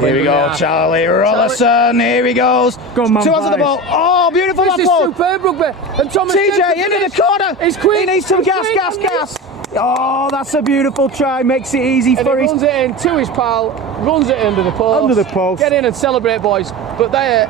Here we go. Charlie Rollison. Here he goes. Go on, man, Two hands on the ball. Oh, beautiful This is offload. superb rugby. And Thomas TJ James into the finished. corner. He's quick. He needs some He's gas, quick. gas, gas. Oh, that's a beautiful try. Makes it easy And for he his. runs it in to his pal, runs it under the post. Under the post. Get in and celebrate, boys. But there,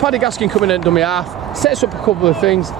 Paddy Gaskin coming in and done me half. Sets up a couple of things.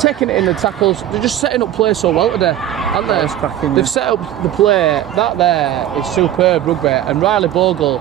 Taking it in the tackles. They're just setting up play so well today, aren't they? That's cracking, They've yeah. set up the play. That there is superb rugby. And Riley Bogle,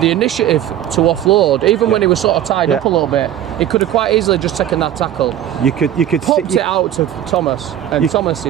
the initiative to offload, even when he was sort of tied up a little bit, he could have quite easily just taken that tackle. You could Popped see, it out to Thomas, and Thomas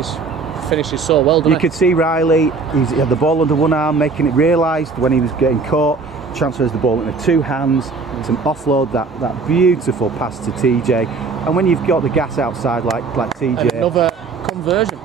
finishes so well, doesn't You he? could see Riley. He had the ball under one arm, making it realised when he was getting caught. Transfers the ball into two hands to offload that beautiful pass to TJ. And when you've got the gas outside like TJ, And another conversion.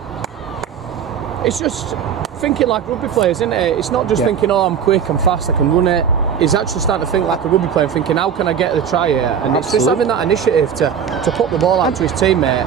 It's just thinking like rugby players, isn't it? It's not just thinking, oh, I'm quick, I'm fast, I can run it. He's actually starting to think like a rugby player, thinking, how can I get the try here? And it's just having that initiative to put the ball out to his teammate.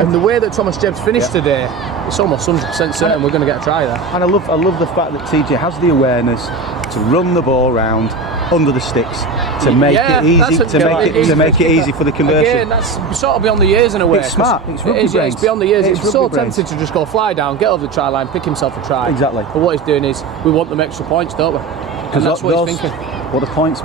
And the way that Thomas Jebs finished today, it's almost 100% certain we're going to get a try there. and I love the fact that TJ has the awareness to run the ball round under the sticks to make it easy to make it easy for the conversion. Again, that's sort of beyond the years in a way. It's smart. It's rugby It's brains. beyond the years. It's It's so rugby brains. tempted to just go fly down, get over the try line, pick himself a try. Exactly. But what he's doing is, we want them extra points, don't we? And that's what he's thinking. What the points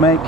make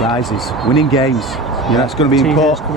rises, winning games. You know, it's going to be important.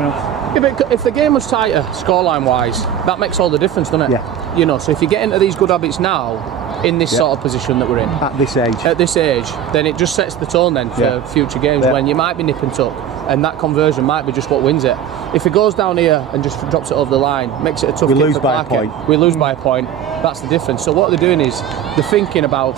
Yeah, but if the game was tighter, scoreline wise, that makes all the difference, doesn't it? Yeah. You know, so if you get into these good habits now, in this sort of position that we're in, At this age, then it just sets the tone then for future games when you might be nip and tuck, and that conversion might be just what wins it. If it goes down here and just drops it over the line, makes it a tough We kick lose for by a Clarkett. point. We lose by a point. That's the difference. So what they're doing is they're thinking about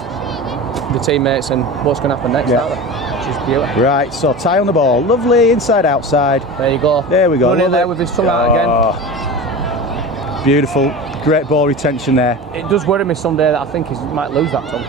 the teammates and what's going to happen next, aren't they? Which is beautiful. right. So tie on the ball, lovely inside outside. There you go. There we go. Running Lovely. there with his tongue out again. Oh, beautiful, great ball retention there. It does worry me someday that I think he might lose that tongue.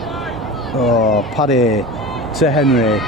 Oh, Paddy to Henry.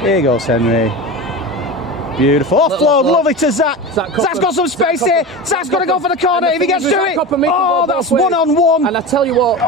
Here goes Henry. Beautiful. Offload, lovely to Zach. Zach's got some space here. Zach's got to go for the corner if he gets to it. Oh, that's one on one. And I tell you what,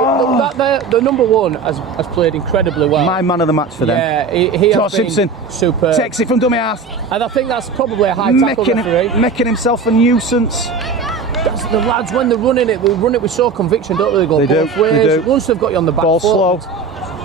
the number one has played incredibly well. My man of the match for them. Yeah, he has George been Simpson superb. takes it from dummy half, And I think that's probably a high tackle referee. making himself a nuisance. That's the lads, when they're running it, they run it with so conviction, don't they? They go They do, both ways. they do. Once they've got you on the back Ball foot, slow.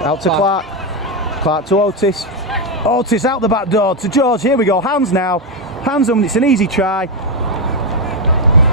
Out to Clark. Clark to Otis. Otis out the back door to George. Here we go. Hands now. Hands on. It's an easy try.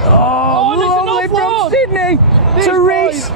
Oh, lovely from Sydney to Reese.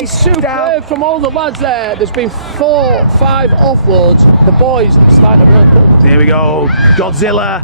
Reese superb from all the lads there. There's been 4, 5 offloads. The boys are starting to really put. Here we go. Godzilla.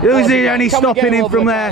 Who's he? And he's stopping him from there.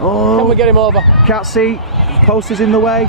Oh, Can we get him over? can't see. Post is in the way.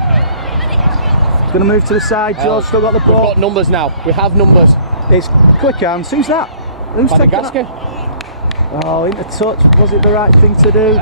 Going to move to the side. George still got the We've ball. got numbers now. We have numbers. It's quick hands. Who's that? Who's Paddy taking that? Gaskin. Oh, into touch. Was it the right thing to do?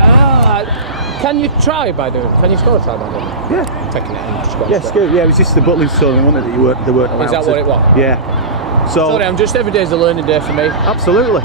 Can you try by doing? Can you score a try by doing? Yeah. Taking it and just going Yeah, straight. good. Yeah, it was just the Butlins tournament, wasn't it? That they weren't allowed Is that to. what it was? Yeah. So Sorry, I'm just every day's a learning day for me. absolutely.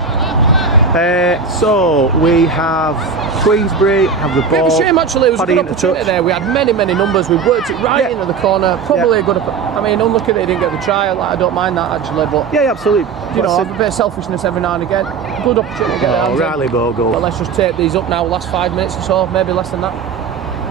So we have Queensbury have the ball. Bit of a shame actually, it was Paddy a good into opportunity touch. there. We had many numbers, we worked it right into the corner, probably a good, I mean, unlucky that he didn't get the try, I don't mind that actually, but Yeah, absolutely. you know, have a bit of selfishness every now and again. Good opportunity to get the hands in. Riley Bogle. But let's just tape these up now, last 5 minutes or so, maybe less than that.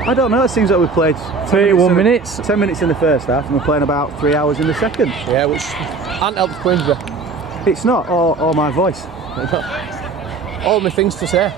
I don't know, it seems like we played 31 minutes. 10 minutes in the first half and we're playing about 3 hours in the second. Yeah, which hasn't helped Queensbury. It's not, or my voice. All my things to say.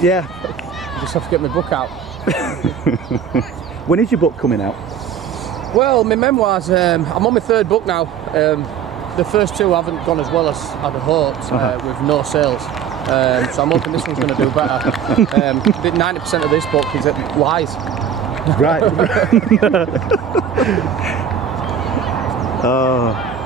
Yeah. Just have to get my book out. When is your book coming out? Well, my memoirs, I'm on my 3rd book now. The first 2 haven't gone as well as I'd have hoped, with no sales. So I'm hoping this one's going to do better. 90% of this book is lies. Right.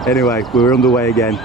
Anyway, we're underway again.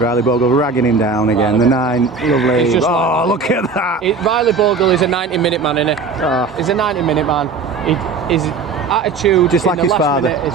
Riley Bogle ragging him down again. The 9, lovely. He's just Look at that. Riley Bogle is a 90-minute man, isn't he? He's a 90-minute man. His attitude Just in like the his last father. minute is...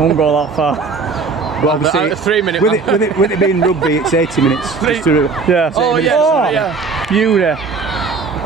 Won't go that far. But obviously, a 3 minute. with it being rugby, it's 80 minutes. Just to, Yeah. Oh yeah. Sorry, yeah. Beauty.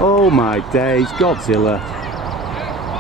Oh my days, Godzilla.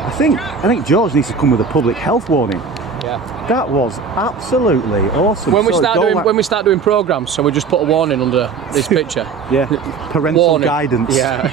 I think George needs to come with a public health warning. Yeah. That was absolutely awesome. When we Sorry, start doing programmes, so we just put a warning under this picture. yeah, parental Warning. guidance. Yeah.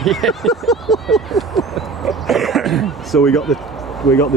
So we got the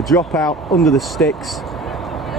dropout under the sticks.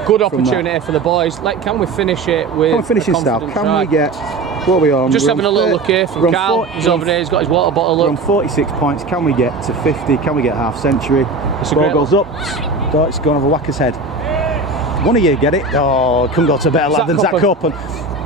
Good opportunity for the boys. Like, can we finish it with? Can we finish in style? Can we get what are we on? Just We're having on a little look here from Carl. He's over there. He's got his water bottle. We're on Look. 46 points. Can we get to 50? Can we get half century? Ball goes up. Oh, it's going over Wacker's head. One of you get it. Oh, couldn't go to a better lad than Zach Coppen.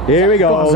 Here he goes.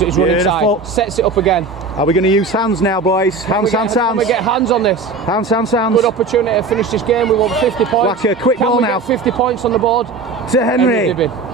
He's running tight. Sets it up again. Are we going to use hands now, boys? Hands. Can we get hands on this? Hands. Good opportunity to finish this game. We want 50 points. Wacker, quick goal now. Get 50 points on the board. To Henry.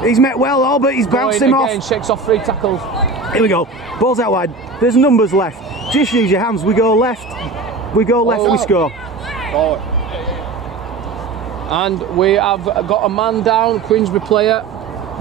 He's met well, but he's bounced him off. Shakes off 3 tackles. Here we go. Ball's out wide. There's numbers left. Just use your hands. We go left. We score. Forward. And we have got a man down, Queensbury player.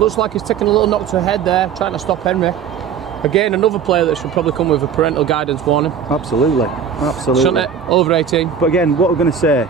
Looks like he's taking a little knock to the head there, trying to stop Henry. Again, another player that should probably come with a parental guidance warning. Absolutely. Shouldn't it? Over 18. But again, what we're going to say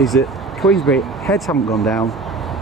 is that Queensbury heads haven't gone down.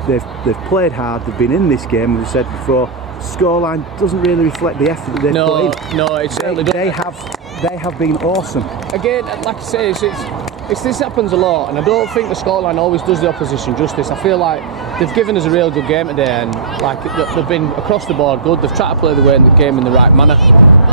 They've played hard. They've been in this game. As we said before, scoreline doesn't really reflect the effort that they've put in. No, it certainly doesn't. They have been awesome. Again, like I say, this happens a lot, and I don't think the scoreline always does the opposition justice. I feel like they've given us a real good game today, and like they've been across the board good. They've tried to play the game in the right manner,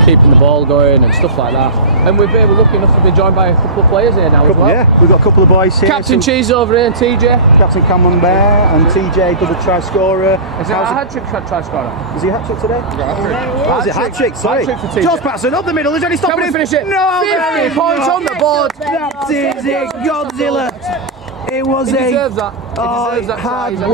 keeping the ball going and stuff like that. And we're lucky enough to be joined by a couple of players here now as well. Yeah, we've got a couple of boys here. Captain Cheese over here and TJ. Captain Cameron Bear and TJ, double try scorer. Is it a hat-trick try scorer? Is he a hat-trick today? Oh, is it hat-trick? Sorry. Hat-trick for TJ. George Patterson up the middle. Is there any stopping Can we him? finish it? No, 50 points on the board. That is it, Godzilla. It was He deserves that. He deserves that. hard He's had a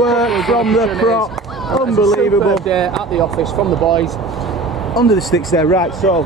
work couple of from good the prop. opportunities. Unbelievable. It's a superb day at the office from the boys. Under the sticks there, right. So,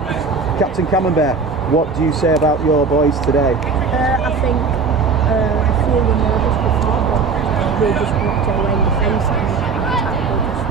Captain Cameron Bear, what do you say about your boys today? I think I feel nervous before, but we just walked away in defence and the attack were just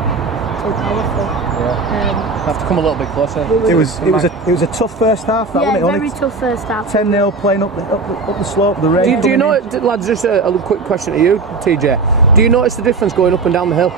so powerful. Yeah. Have to come a little bit closer. It was a tough first half, that, wasn't it? Very tough first half. 10-0 playing up the slope, the rain. Do you know, lads, just a quick question to you, TJ. Do you notice the difference going up and down the hill?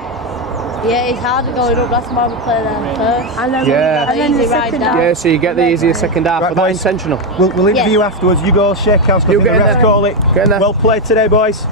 Yeah, it's harder going up, that's why we play there first. And then, Yeah. the second half. Yeah, so you get the easier second half, Right, but that's boys. intentional. We'll interview you afterwards. You go shake hands because You the get in refs there. call it. Get in there. Well played today, boys.